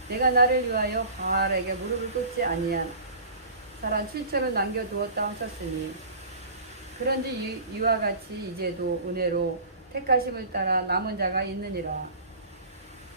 내가 나를 위하여 바알에게 무릎을 꿇지 아니한 사람 7천을 남겨두었다 하셨으니 그런지 이와 같이 이제도 은혜로 택하심을 따라 남은 자가 있느니라.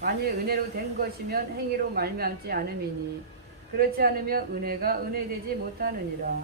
만일 은혜로 된 것이면 행위로 말미암지 않음이니 그렇지 않으면 은혜가 은혜되지 못하느니라.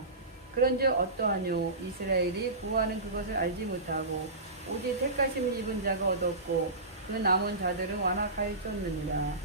그런즉 어떠하뇨? 이스라엘이 구하는 그것을 알지 못하고 오직 택하심을 입은 자가 얻었고 그 남은 자들은 완악하였느니라.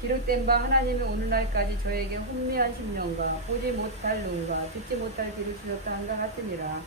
기록된 바 하나님이 오늘날까지 저에게 혼미한 심령과 보지 못할 눈과 듣지 못할 귀를 주셨다 한가 같으니라.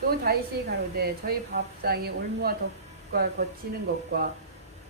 또 다윗이 가로되 저희 밥상이 올무와 덕과 거치는 것과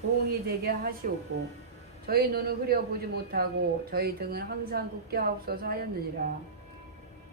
보응이 되게 하시옵고 저희 눈을 흐려보지 못하고 저희 등은 항상 굳게 하옵소서 하였느니라.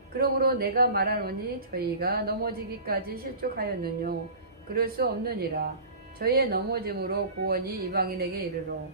그러므로 내가 말하노니 저희가 넘어지기까지 실족하였느뇨? 그럴 수 없느니라. 저희의 넘어짐으로 구원이 이방인에게 이르러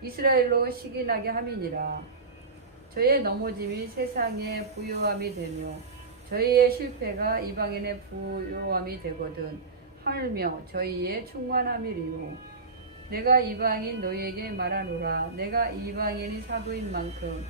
이스라엘로 시기나게 함이니라. 저희의 넘어짐이 세상의 부요함이 되며 저희의 실패가 이방인의 부요함이 되거든 하물며 저희의 충만함이리요. 내가 이방인 너희에게 말하노라. 내가 이방인이 사도인 만큼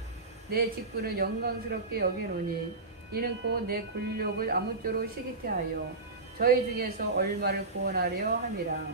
내 직분을 영광스럽게 여기노니 이는 곧 내 굴욕을 아무쪼록 시기케 하여 저희 중에서 얼마를 구원하려 함이라.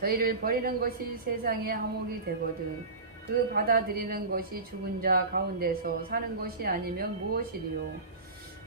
저희를 버리는 것이 세상의 화목이 되거든 그 받아들이는 것이 죽은 자 가운데서 사는 것이 아니면 무엇이리요?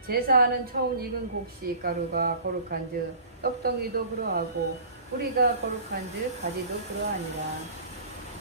제사하는 처음 익은 곡식 가루가 거룩한즉 떡덩이도 그러하고 뿌리가 거룩한즉 가지도 그러하니라.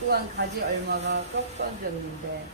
또한 가지 얼마가 꺾어졌는데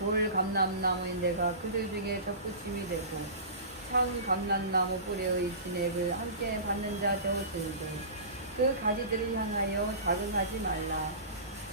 돌 감람나무인 내가 그들 중에 접붙임이 되고 창 감람나무 뿌리의 진액을 함께 받는 자 되었으니들 그 가지들을 향하여 자긍하지 말라.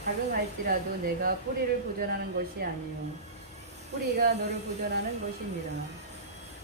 자긍할지라도 내가 뿌리를 보존하는 것이 아니요 뿌리가 너를 보존하는 것이니라.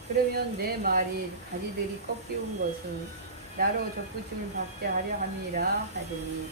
그러면 내 말이 가지들이 꺾이운 것은 나로 접붙임을 받게 하려 함이라 하더니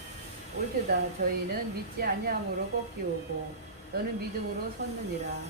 옳도다. 저희는 믿지 아니함으로 꺾이오고 너는 믿음으로 섰느니라.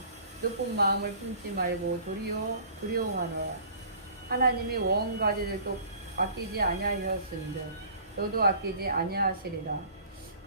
높은 마음을 품지 말고 도리어 두려워하라. 하나님이 원 가지들도 아끼지 아니하셨은데 너도 아끼지 아니하시리라.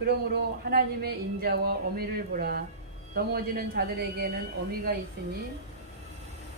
그러므로 하나님의 인자와 어미를 보라. 넘어지는 자들에게는 어미가 있으니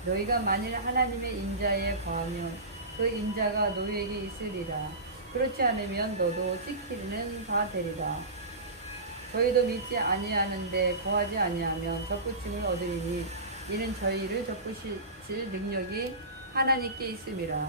너희가 만일 하나님의 인자에 거하면 그 인자가 너희에게 있으리라. 그렇지 않으면 너도 찍히는 바 되리라. 저희도 믿지 아니하는데 거하지 아니하면 접붙임을 얻으리니 이는 저희를 접붙일 능력이 하나님께 있음이라.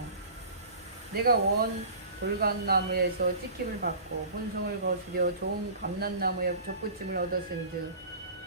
내가 원 돌감나무에서 찍힘을 받고 본성을 거스려 좋은 감람나무에 접붙임을 얻었은즉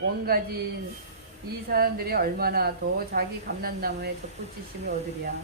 원가지인 이 사람들이 얼마나 더 자기 감람나무에 접붙이심을 얻으랴.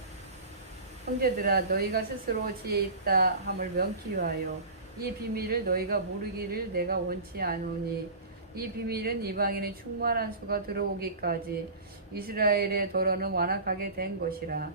형제들아, 너희가 스스로 지혜 있다 함을 명키 하여 이 비밀을 너희가 모르기를 내가 원치 않으니 이 비밀은 이방인의 충만한 수가 들어오기까지 이스라엘의 도로는 완악하게 된 것이라.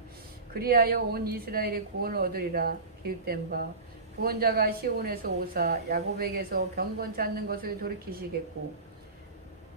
그리하여 온 이스라엘이 구원을 얻으리라. 기록된 바 구원자가 시온에서 오사 야곱에게서 경건 찾는 것을 돌이키시겠고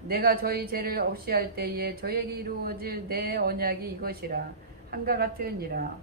내가 저희 죄를 없이 할 때에 저에게 이루어질 내 언약이 이것이라. 한가 같으니라.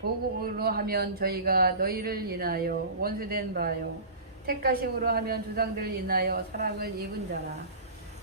복음으로 하면 저희가 너희를 인하여 원수된 바요 택하심으로 하면 조상들을 인하여 사랑을 입은 자라.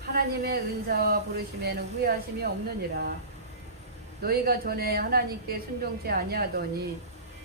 하나님의 은사와 부르심에는 후회하심이 없느니라. 너희가 전에 하나님께 순종치 아니하더니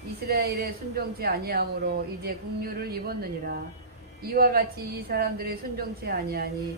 이스라엘에 순종치 아니함으로 이제 긍휼을 입었느니라. 이와 같이 이 사람들의 순종치 아니하니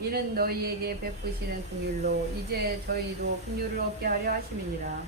이는 너희에게 베푸시는 긍휼로 이제 저희도 긍휼을 얻게 하려 하심이니라.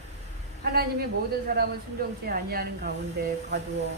하나님이 모든 사람을 순종치 아니하는 가운데 가두어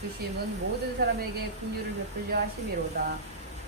주심은 모든 사람에게 긍휼을 베풀려 하심이로다.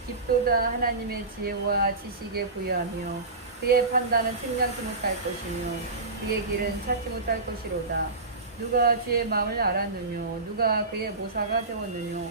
깊도다. 하나님의 지혜와 지식에 부여하며 그의 판단은 측량치 못할 것이며 그의 길은 찾지 못할 것이로다. 누가 주의 마음을 알았느뇨? 누가 그의 모사가 되었느뇨?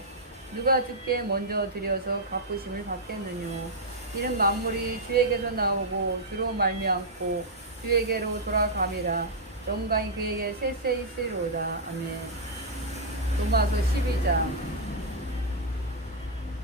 누가 주께 먼저 드려서 갚으심을 받겠느뇨? 이는 만물이 주에게서 나오고 주로 말미암고 주에게로 돌아감이라. 영광이 그에게 쎄쎄 있으리로다. 아멘. 로마서 12장.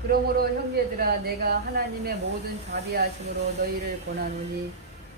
그러므로 형제들아, 내가 하나님의 모든 자비하심으로 너희를 권하노니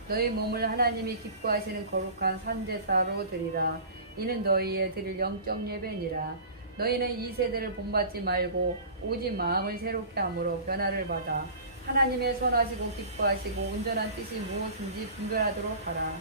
너희 몸을 하나님이 기뻐하시는 거룩한 산제사로 드리라. 이는 너희의 드릴 영적 예배니라. 너희는 이 세대를 본받지 말고 오직 마음을 새롭게 함으로 변화를 받아 하나님의 선하시고 기뻐하시고 온전한 뜻이 무엇인지 분별하도록 하라.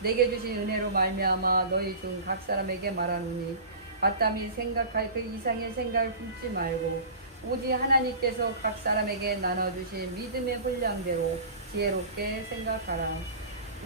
내게 주신 은혜로 말미암아 너희 중 각 사람에게 말하노니 마땅히 생각할 그 이상의 생각을 품지 말고 오직 하나님께서 각 사람에게 나눠주신 믿음의 분량대로 지혜롭게 생각하라.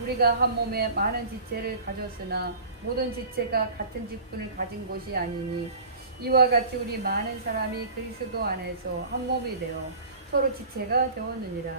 우리가 한 몸에 많은 지체를 가졌으나 모든 지체가 같은 직분을 가진 것이 아니니 이와 같이 우리 많은 사람이 그리스도 안에서 한 몸이 되어 서로 지체가 되었느니라.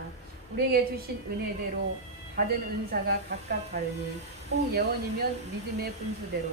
우리에게 주신 은혜대로 받은 은사가 각각 다르니 혹 예언이면 믿음의 분수대로,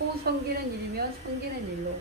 혹 섬기는 일이면 섬기는 일로,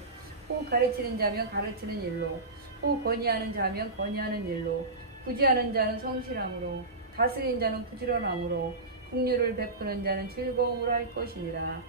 혹 가르치는 자면 가르치는 일로, 혹 건의하는 자면 건의하는 일로, 구제하는 자는 성실함으로, 다스리는 자는 부지런함으로, 긍휼을 베푸는 자는 즐거움으로 할 것이니라.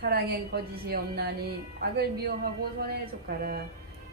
사랑엔 거짓이 없나니 악을 미워하고 선에 속하라.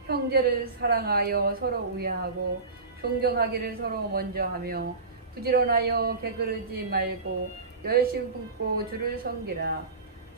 형제를 사랑하여 서로 우애하고 존경하기를 서로 먼저 하며 부지런하여 게으르지 말고 열심 품고 주를 섬기라.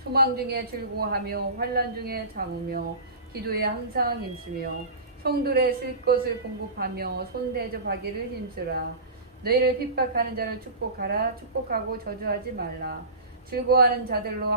소망 중에 즐거워하며 환난 중에 참으며 기도에 항상 힘쓰며 성들에 쓸 것을 공급하며 손대접하기를 힘쓰라. 너희를 핍박하는 자를 축복하라. 축복하고 저주하지 말라. 즐거워하는 자들로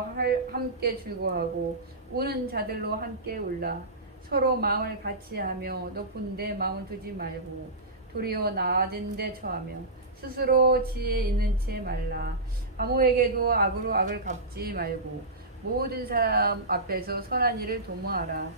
함께 즐거워하고 우는 자들로 함께 울라. 서로 마음을 같이 하며 높은 데 마음을 두지 말고 도리어 낮은 데 처하며 스스로 지혜 있는 채 말라. 아무에게도 악으로 악을 갚지 말고 모든 사람 앞에서 선한 일을 도모하라.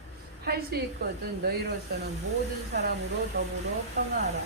할 수 있거든 너희로서는 모든 사람으로 더불어 평화하라.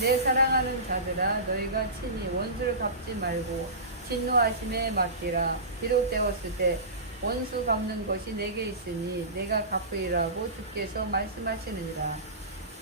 내 사랑하는 자들아 너희가 친히 원수를 갚지 말고 진노하심에 맡기라. 기록되었을 때 원수 갚는 것이 내게 있으니 내가 갚으리라고 주께서 말씀하시느니라.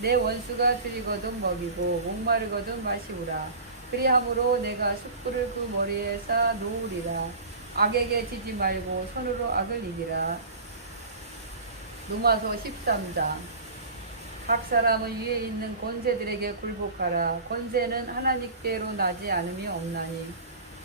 내 원수가 줄이거든 먹이고 목마르거든 마시우라. 그리함으로 내가 숯불을 그 머리에 쌓아 놓으리라. 악에게 지지 말고 손으로 악을 이기라. 로마서 13장. 각 사람은 위에 있는 권세들에게 굴복하라. 권세는 하나님께로 나지 않음이 없나니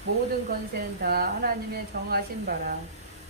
모든 권세는 다 하나님의 정하신 바라.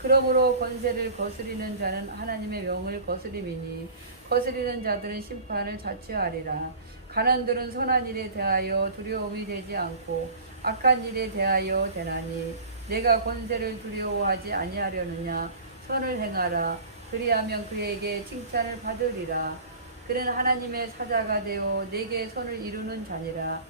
그러므로 권세를 거스리는 자는 하나님의 명을 거스림이니 거스리는 자들은 심판을 자취하리라. 가난들은 선한 일에 대하여 두려움이 되지 않고 악한 일에 대하여 되나니 내가 권세를 두려워하지 아니하려느냐. 선을 행하라. 그리하면 그에게 칭찬을 받으리라. 그는 하나님의 사자가 되어 내게 선을 이루는 자니라.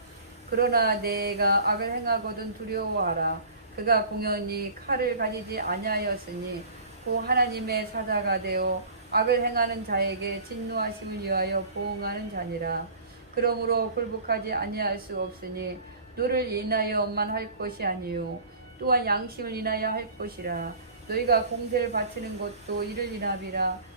그러나 내가 악을 행하거든 두려워하라. 그가 공연히 칼을 가지지 아니하였으니 고 하나님의 사자가 되어 악을 행하는 자에게 진노하심을 위하여 보응하는 자니라. 그러므로 굴복하지 아니할 수 없으니 너를 인하여만 할 것이 아니요 또한 양심을 인하여 할 것이라. 너희가 공세를 바치는 것도 이를 인함이라.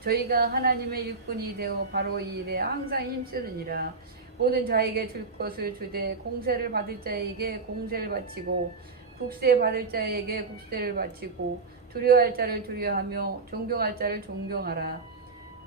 저희가 하나님의 일꾼이 되어 바로 이 일에 항상 힘쓰느니라. 모든 자에게 줄 것을 주되 공세를 받을 자에게 공세를 바치고 국세 받을 자에게 국세를 바치고 두려워할 자를 두려워하며 존경할 자를 존경하라.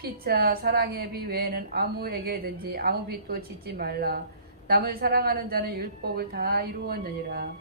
피차 사랑의 비 외에는 아무에게든지 아무 빚도 짓지 말라. 남을 사랑하는 자는 율법을 다 이루었느니라.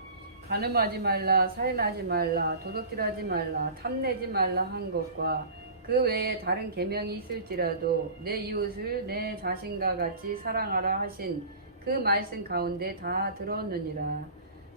간음하지 말라, 살인하지 말라, 도둑질하지 말라, 탐내지 말라 한 것과 그 외에 다른 계명이 있을지라도 내 이웃을 내 자신과 같이 사랑하라 하신 그 말씀 가운데 다 들었느니라.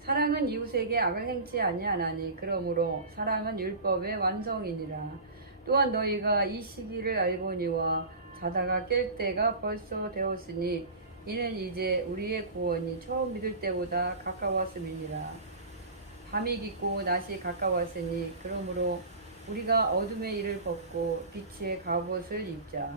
사랑은 이웃에게 악을 행치 아니하나니 그러므로 사랑은 율법의 완성이니라. 또한 너희가 이 시기를 알거니와 자다가 깰 때가 벌써 되었으니 이는 이제 우리의 구원이 처음 믿을 때보다 가까웠음이니라. 밤이 깊고 낮이 가까웠으니 그러므로 우리가 어둠의 일을 벗고 빛의 갑옷을 입자.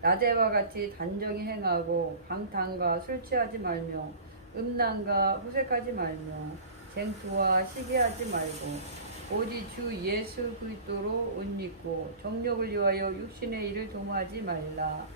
낮에와 같이 단정히 행하고 방탕과 술 취하지 말며 음란과 후색하지 말며 쟁투와 시기하지 말고 오직 주 예수 그리스도로 옷 입고 정욕을 위하여 육신의 일을 도모하지 말라.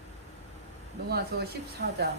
로마서 14장.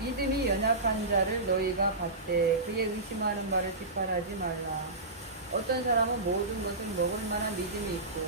믿음이 연약한 자를 너희가 받되 그의 의심하는 바를 뒷바라지 말라. 어떤 사람은 모든 것을 먹을 만한 믿음이 있고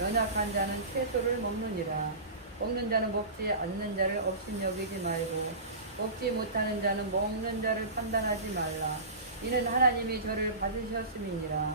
연약한 자는 채소를 먹느니라. 먹는 자는 먹지 않는 자를 업신여기지 말고 먹지 못하는 자는 먹는 자를 판단하지 말라. 이는 하나님이 저를 받으셨음이니라.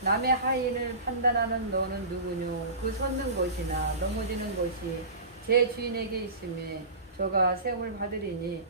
남의 하인을 판단하는 너는 누구뇨? 그 섰는 것이나 넘어지는 것이 제 주인에게 있음에 저가 세움을 받으리니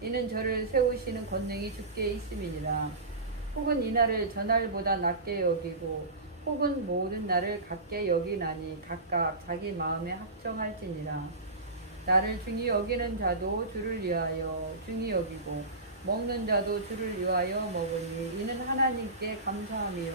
이는 저를 세우시는 권능이 주께 있음이니라. 혹은 이날을 저날보다 낮게 여기고 혹은 모든 날을 같게 여기나니 각각 자기 마음에 합정할지니라. 나를 중히 여기는 자도 주를 위하여 중히 여기고 먹는 자도 주를 위하여 먹으니 이는 하나님께 감사함이요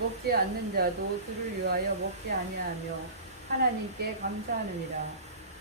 먹지 않는 자도 주를 위하여 먹지 아니하며 하나님께 감사하느니라.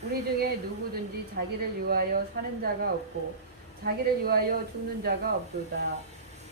우리 중에 누구든지 자기를 위하여 사는 자가 없고 자기를 위하여 죽는 자가 없도다.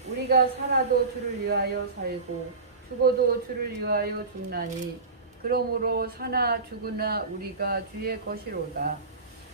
우리가 살아도 주를 위하여 살고 죽어도 주를 위하여 죽나니 그러므로 사나 죽으나 우리가 주의 것이로다.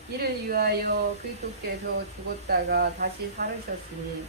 이를 위하여 그리스도께서 죽었다가 다시 살으셨으니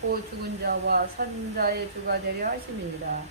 곧 죽은 자와 산 자의 주가 되려 하심이니라.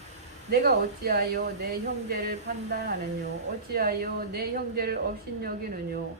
내가 어찌하여 내 형제를 판단하느뇨? 어찌하여 내 형제를 업신여기느뇨?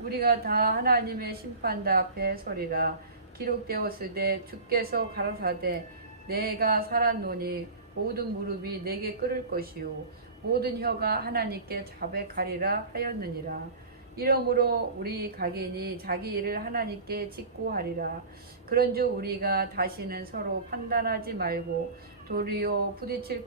우리가 다 하나님의 심판대 앞에 서리라. 기록되었으되 주께서 가라사대 내가 살았노니 모든 무릎이 내게 꿇을 것이요 모든 혀가 하나님께 자백하리라 하였느니라. 이러므로 우리 각인이 자기 일을 하나님께 직고하리라. 그런즉 우리가 다시는 서로 판단하지 말고 도리어 부딪힐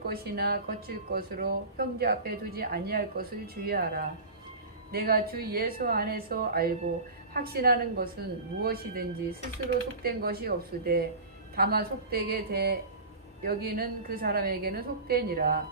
것이나 거칠 것으로 형제 앞에 두지 아니할 것을 주의하라. 내가 주 예수 안에서 알고 확신하는 것은 무엇이든지 스스로 속된 것이 없으되 다만 속되게 돼 여기는 그 사람에게는 속되니라.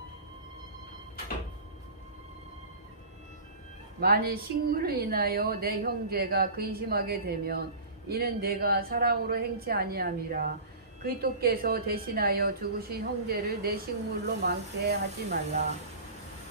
만일 식물을 인하여 내 형제가 근심하게 되면 이는 내가 사랑으로 행치 아니함이라. 그리스도께서 대신하여 죽으신 형제를 내 식물로 망태하지 말라.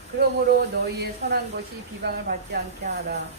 그러므로 너희의 선한 것이 비방을 받지 않게 하라.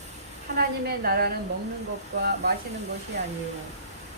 하나님의 나라는 먹는 것과 마시는 것이 아니요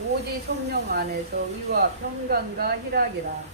오직 성령 안에서 의와 평강과 희락이라.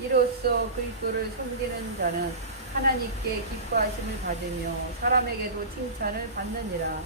이로써 그리스도를 섬기는 자는 하나님께 기뻐하심을 받으며 사람에게도 칭찬을 받느니라.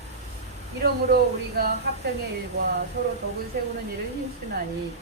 이러므로 우리가 화평의 일과 서로 덕을 세우는 일을 힘쓰나니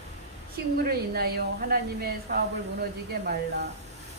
식물을 인하여 하나님의 사업을 무너지게 말라.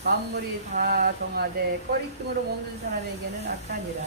만물이 다 정하되 꺼리낌으로 먹는 사람에게는 악하니라.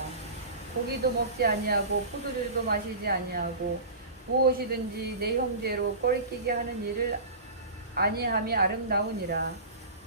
고기도 먹지 아니하고 포도주도 마시지 아니하고 무엇이든지 내 형제로 꺼리끼게 하는 일을 아니함이 아름다우니라.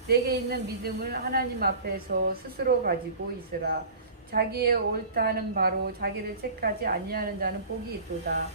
내게 있는 믿음을 하나님 앞에서 스스로 가지고 있으라. 자기의 옳다 하는 바로 자기를 책하지 아니하는 자는 복이 있도다.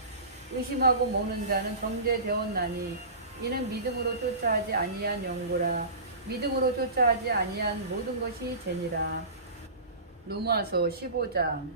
의심하고 먹는 자는 정죄되었나니 이는 믿음으로 쫓아하지 아니한 연고라. 믿음으로 쫓아하지 아니한 모든 것이 죄니라. 로마서 15장.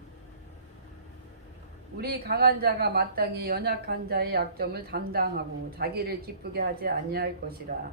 우리 강한 자가 마땅히 연약한 자의 약점을 담당하고 자기를 기쁘게 하지 아니할 것이라.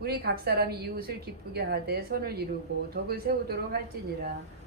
우리 각 사람이 이웃을 기쁘게 하되 선을 이루고 덕을 세우도록 할지니라.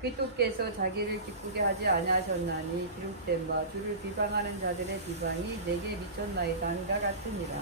그리스도께서 자기를 기쁘게 하지 아니하셨나니 기록된 바 주를 비방하는 자들의 비방이 내게 미쳤나이다 한가 같으니라.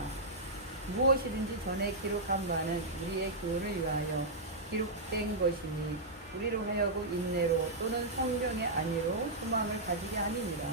무엇이든지 전에 기록한 바는 우리의 교훈을 위하여 기록된 것이니 우리로 하여금 인내로 또는 성경의 안위로 소망을 가지게 함이니라.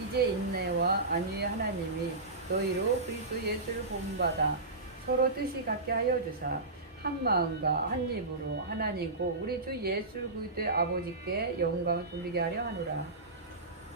이제 인내와 안위의 하나님이 너희로 그리스도 예수를 본받아 서로 뜻이 같게 하여 주사 한 마음과 한 입으로 하나님 곧 우리 주 예수 그리스도의 아버지께 영광을 돌리게 하려 하노라.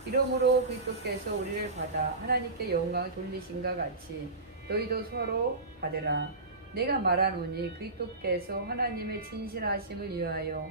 이러므로 그리스도께서 우리를 받아 하나님께 영광을 돌리신가 같이 너희도 서로 받으라. 내가 말하노니 그리스도께서 하나님의 진실하심을 위하여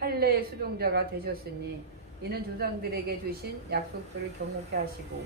할례의 수종자가 되셨으니 이는 조상들에게 주신 약속들을 경목해 하시고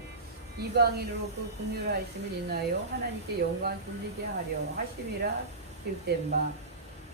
이방인으로 그 긍휼하심을 인하여 하나님께 영광을 돌리게 하려 하심이라 기록된 바.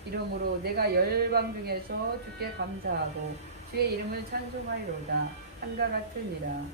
이러므로 내가 열방 중에서 주께 감사하고 주의 이름을 찬송하리로다 한가 같으니라.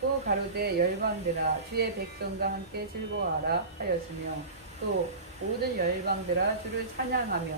또 가로되 열방들아 주의 백성과 함께 즐거워하라 하였으며 또 모든 열방들아 주를 찬양하며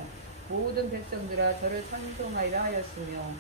모든 백성들아 저를 찬송하리라 하였으며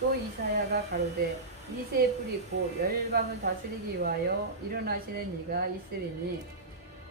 또 이사야가 가로되 이새의 뿌리 곧 열방을 다스리기 위하여 일어나시는 이가 있으리니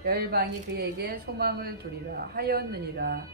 열방이 그에게 소망을 두리라 하였느니라.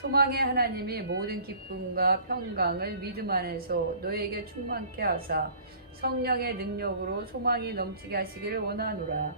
소망의 하나님이 모든 기쁨과 평강을 믿음 안에서 너에게 충만케 하사 성령의 능력으로 소망이 넘치게 하시기를 원하노라.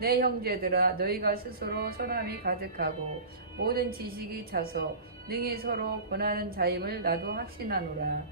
내 형제들아 너희가 스스로 선함이 가득하고 모든 지식이 차서 능히 서로 권하는 자임을 나도 확신하노라.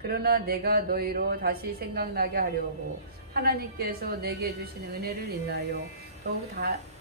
그러나 내가 너희로 다시 생각나게 하려고 하나님께서 내게 주신 은혜를 인하여 더욱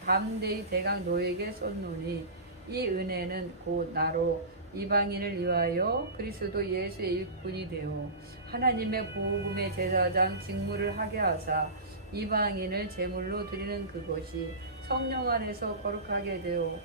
담대히 대강 너에게 썼노니 이 은혜는 곧 나로 이방인을 위하여 그리스도 예수의 일꾼이 되어 하나님의 복음의 제사장 직무를 하게 하사 이방인을 제물로 드리는 그것이 성령 안에서 거룩하게 되어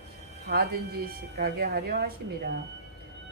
받은 지식 가게 하려 하심이라.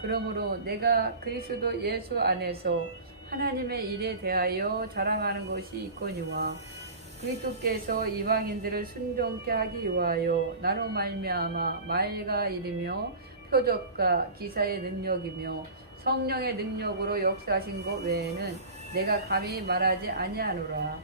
그러므로 내가 그리스도 예수 안에서 하나님의 일에 대하여 자랑하는 것이 있거니와 그리스도께서 이방인들을 순종케 하기 위하여 나로 말미암아 말과 이르며 표적과 기사의 능력이며 성령의 능력으로 역사하신 것 외에는 내가 감히 말하지 아니하노라.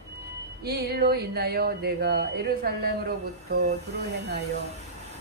이 일로 인하여 내가 예루살렘으로부터 두루 행하여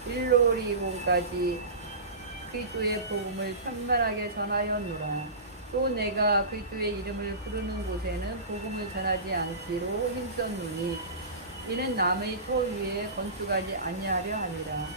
일로리곤까지 그리스도의 복음을 편만하게 전하였노라. 또 내가 그리스도의 이름을 부르는 곳에는 복음을 전하지 않기로 힘썼노니 이는 남의 토 위에 건축하지 아니하려 함이라.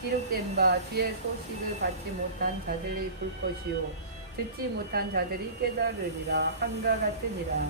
기록된 바 주의 소식을 받지 못한 자들이 볼 것이요 듣지 못한 자들이 깨달으리라 한가 같으니라.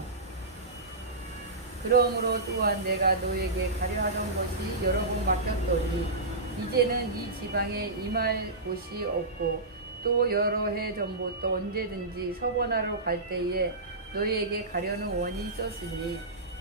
그러므로 또한 내가 너에게 가려 하던 것이 여러 번 맡겼더니 이제는 이 지방에 임할 곳이 없고 또 여러 해 전부터 언제든지 서번하러 갈 때에 너희에게 가려는 원이 있었으니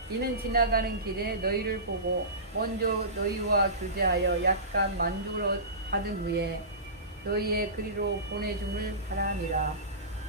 이는 지나가는 길에 너희를 보고 먼저 너희와 교제하여 약간 만족을 받은 후에 너희의 그리로 보내줌을 바람이라.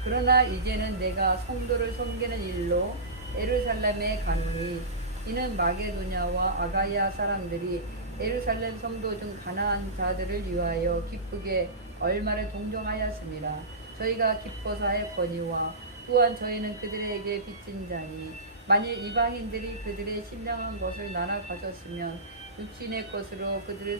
그러나 이제는 내가 성도를 섬기는 일로 예루살렘에 가노니 이는 마게도냐와 아가야 사람들이 예루살렘 성도 중 가난한 자들을 위하여 기쁘게 얼마를 동정하였습니다. 저희가 기뻐서 하였거니와 또한 저희는 그들에게 빚진 자니 만일 이방인들이 그들의 신령한 것을 나눠 가졌으면 육신의 것으로 그들을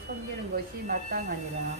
섬기는 것이 마땅하니라.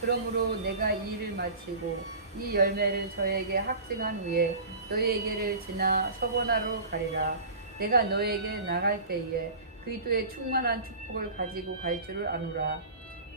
그러므로 내가 이 일을 마치고 이 열매를 저에게 확증한 후에 너희에게를 지나 서보나로 가리라. 내가 너에게 나갈 때에 그리스도의 충만한 축복을 가지고 갈 줄을 아노라.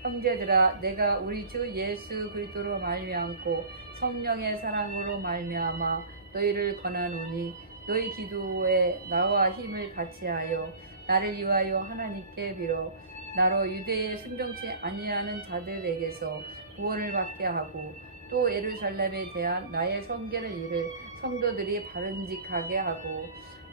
형제들아, 내가 우리 주 예수 그리스도로 말미암고 성령의 사랑으로 말미암아 너희를 권하노니 너희 기도에 나와 힘을 같이하여 나를 위하여 하나님께 빌어 나로 유대에 순종치 아니하는 자들에게서 구원을 받게 하고 또 예루살렘에 대한 나의 성결을 이를 성도들이 바른직하게 하고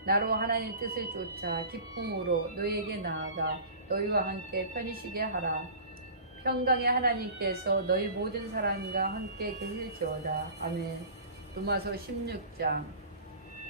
나로 하나님 뜻을 쫓아 기쁨으로 너희에게 나아가 너희와 함께 편히 쉬게 하라. 평강의 하나님께서 너희 모든 사람과 함께 계실지어다. 아멘. 로마서 16장.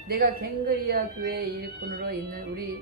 내가 갱그리아 교회의 일꾼으로 있는 우리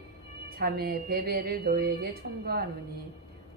자매 베베를 너희에게 청구하노니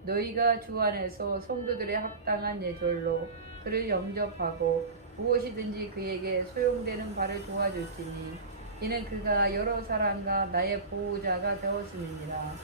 너희가 주 안에서 성도들의 합당한 예절로 그를 영접하고 무엇이든지 그에게 소용되는 바를 도와줄지니 이는 그가 여러 사람과 나의 보호자가 되었음이니라.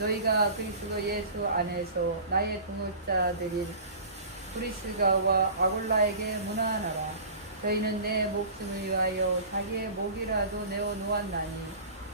너희가 그리스도 예수 안에서 나의 동역자들인 브리스가와 아골라에게 문안하라. 저희는 내 목숨을 위하여 자기의 목이라도 내어 놓았나니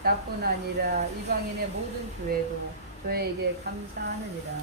나뿐 아니라 이방인의 모든 교회도 저에게 감사하느니라.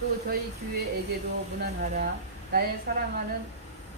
또 저희 교회에게도 문안하라. 나의 사랑하는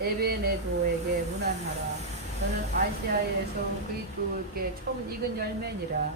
에베네도에게 문안하라. 저는 아시아에서 그리스도께 처음 익은 열매니라.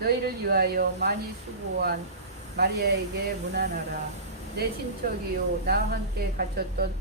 너희를 위하여 많이 수고한 마리아에게 문안하라. 내 친척이요 나와 함께 갇혔던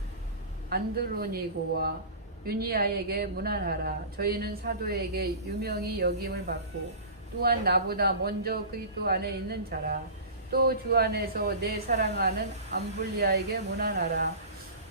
안드로니고와 유니아에게 문안하라. 저희는 사도에게 유명히 여김을 받고 또한 나보다 먼저 그리스도 안에 있는 자라. 또 주 안에서 내 사랑하는 암블리아에게 문안하라.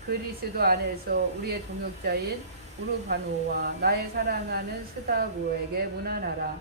그리스도 안에서 우리의 동역자인 우르바노와 나의 사랑하는 스다고에게 문안하라.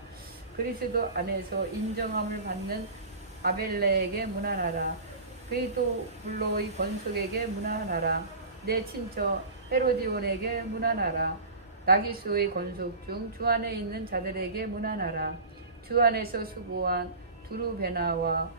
그리스도 안에서 인정함을 받는 아벨레에게 문안하라. 그리스도 불로의 권속에게 문안하라. 내 친척 헤로디온에게 문안하라. 나기수의 권속 중 주 안에 있는 자들에게 문안하라. 주 안에서 수고한 두루베나와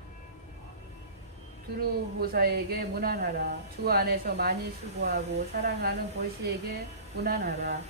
두루보사에게 문안하라. 주 안에서 많이 수고하고 사랑하는 보시에게 문안하라.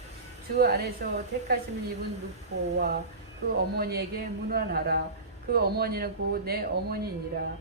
주 안에서 택하심을 입은 루포와 그 어머니에게 문안하라. 그 어머니는 곧 내 어머니니라.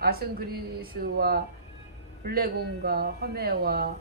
아승그리스와 블레곤과 허메와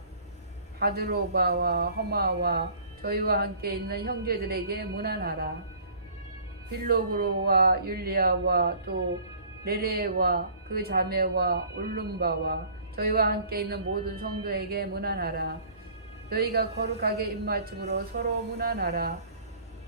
바드로바와 허마와 저희와 함께 있는 형제들에게 문안하라. 빌로그로와 율리아와 또 네레와 그 자매와 올룸바와 저희와 함께 있는 모든 성도에게 문안하라. 너희가 거룩하게 입맞춤으로 서로 문안하라.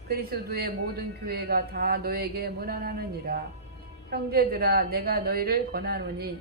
그리스도의 모든 교회가 다 너에게 문안하느니라. 형제들아, 내가 너희를 권하노니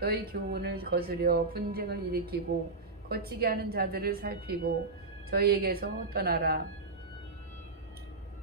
너희 교훈을 거스려 분쟁을 일으키고 거치게 하는 자들을 살피고 저희에게서 떠나라.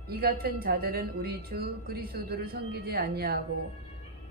이 같은 자들은 우리 주 그리스도를 섬기지 아니하고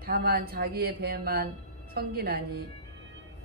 다만 자기의 배만 섬기나니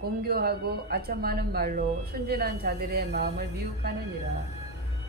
공교하고 아첨하는 말로 순진한 자들의 마음을 미혹하느니라.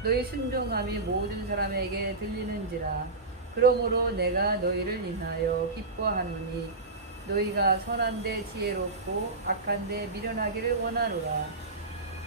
너희 순종함이 모든 사람에게 들리는지라. 그러므로 내가 너희를 인하여 기뻐하노니 너희가 선한데 지혜롭고 악한데 미련하기를 원하노라.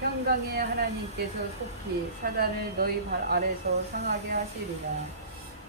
평강의 하나님께서 속히 사단을 너희 발 아래서 상하게 하시리라.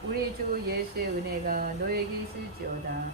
우리 주 예수의 은혜가 너에게 있을지어다.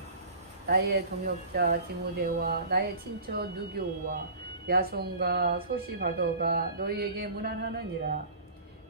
나의 동역자 디모데와 나의 친척 누교와 야손과 소시바더가 너희에게 문안하느니라.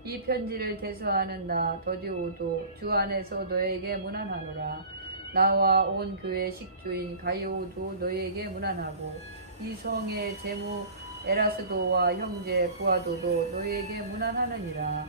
이 편지를 대서하는 나 더디오도 주 안에서 너에게 문안하노라. 나와 온 교회 식주인 가이오도 너희에게 문안하고 이 성의 제무 에라스도와 형제 부하도도 너희에게 문안하느니라.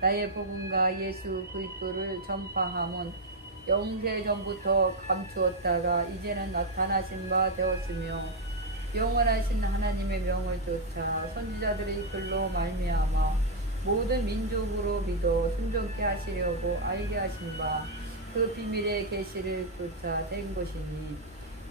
나의 복음과 예수 그리스도를 전파함은 영세 전부터 감추었다가 이제는 나타나신 바 되었으며 영원하신 하나님의 명을 쫓아 선지자들의 글로 말미암아 모든 민족으로 믿어 순종케 하시려고 알게 하신 바 그 비밀의 계시를 쫓아낸 것이니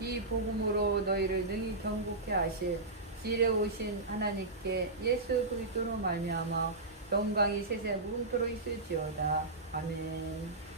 이 복음으로 너희를 능히 경고케 하실 지혜로우신 하나님께 예수 그리스도로 말미암아 영광이 세세 무궁토록 있을지어다. 아멘.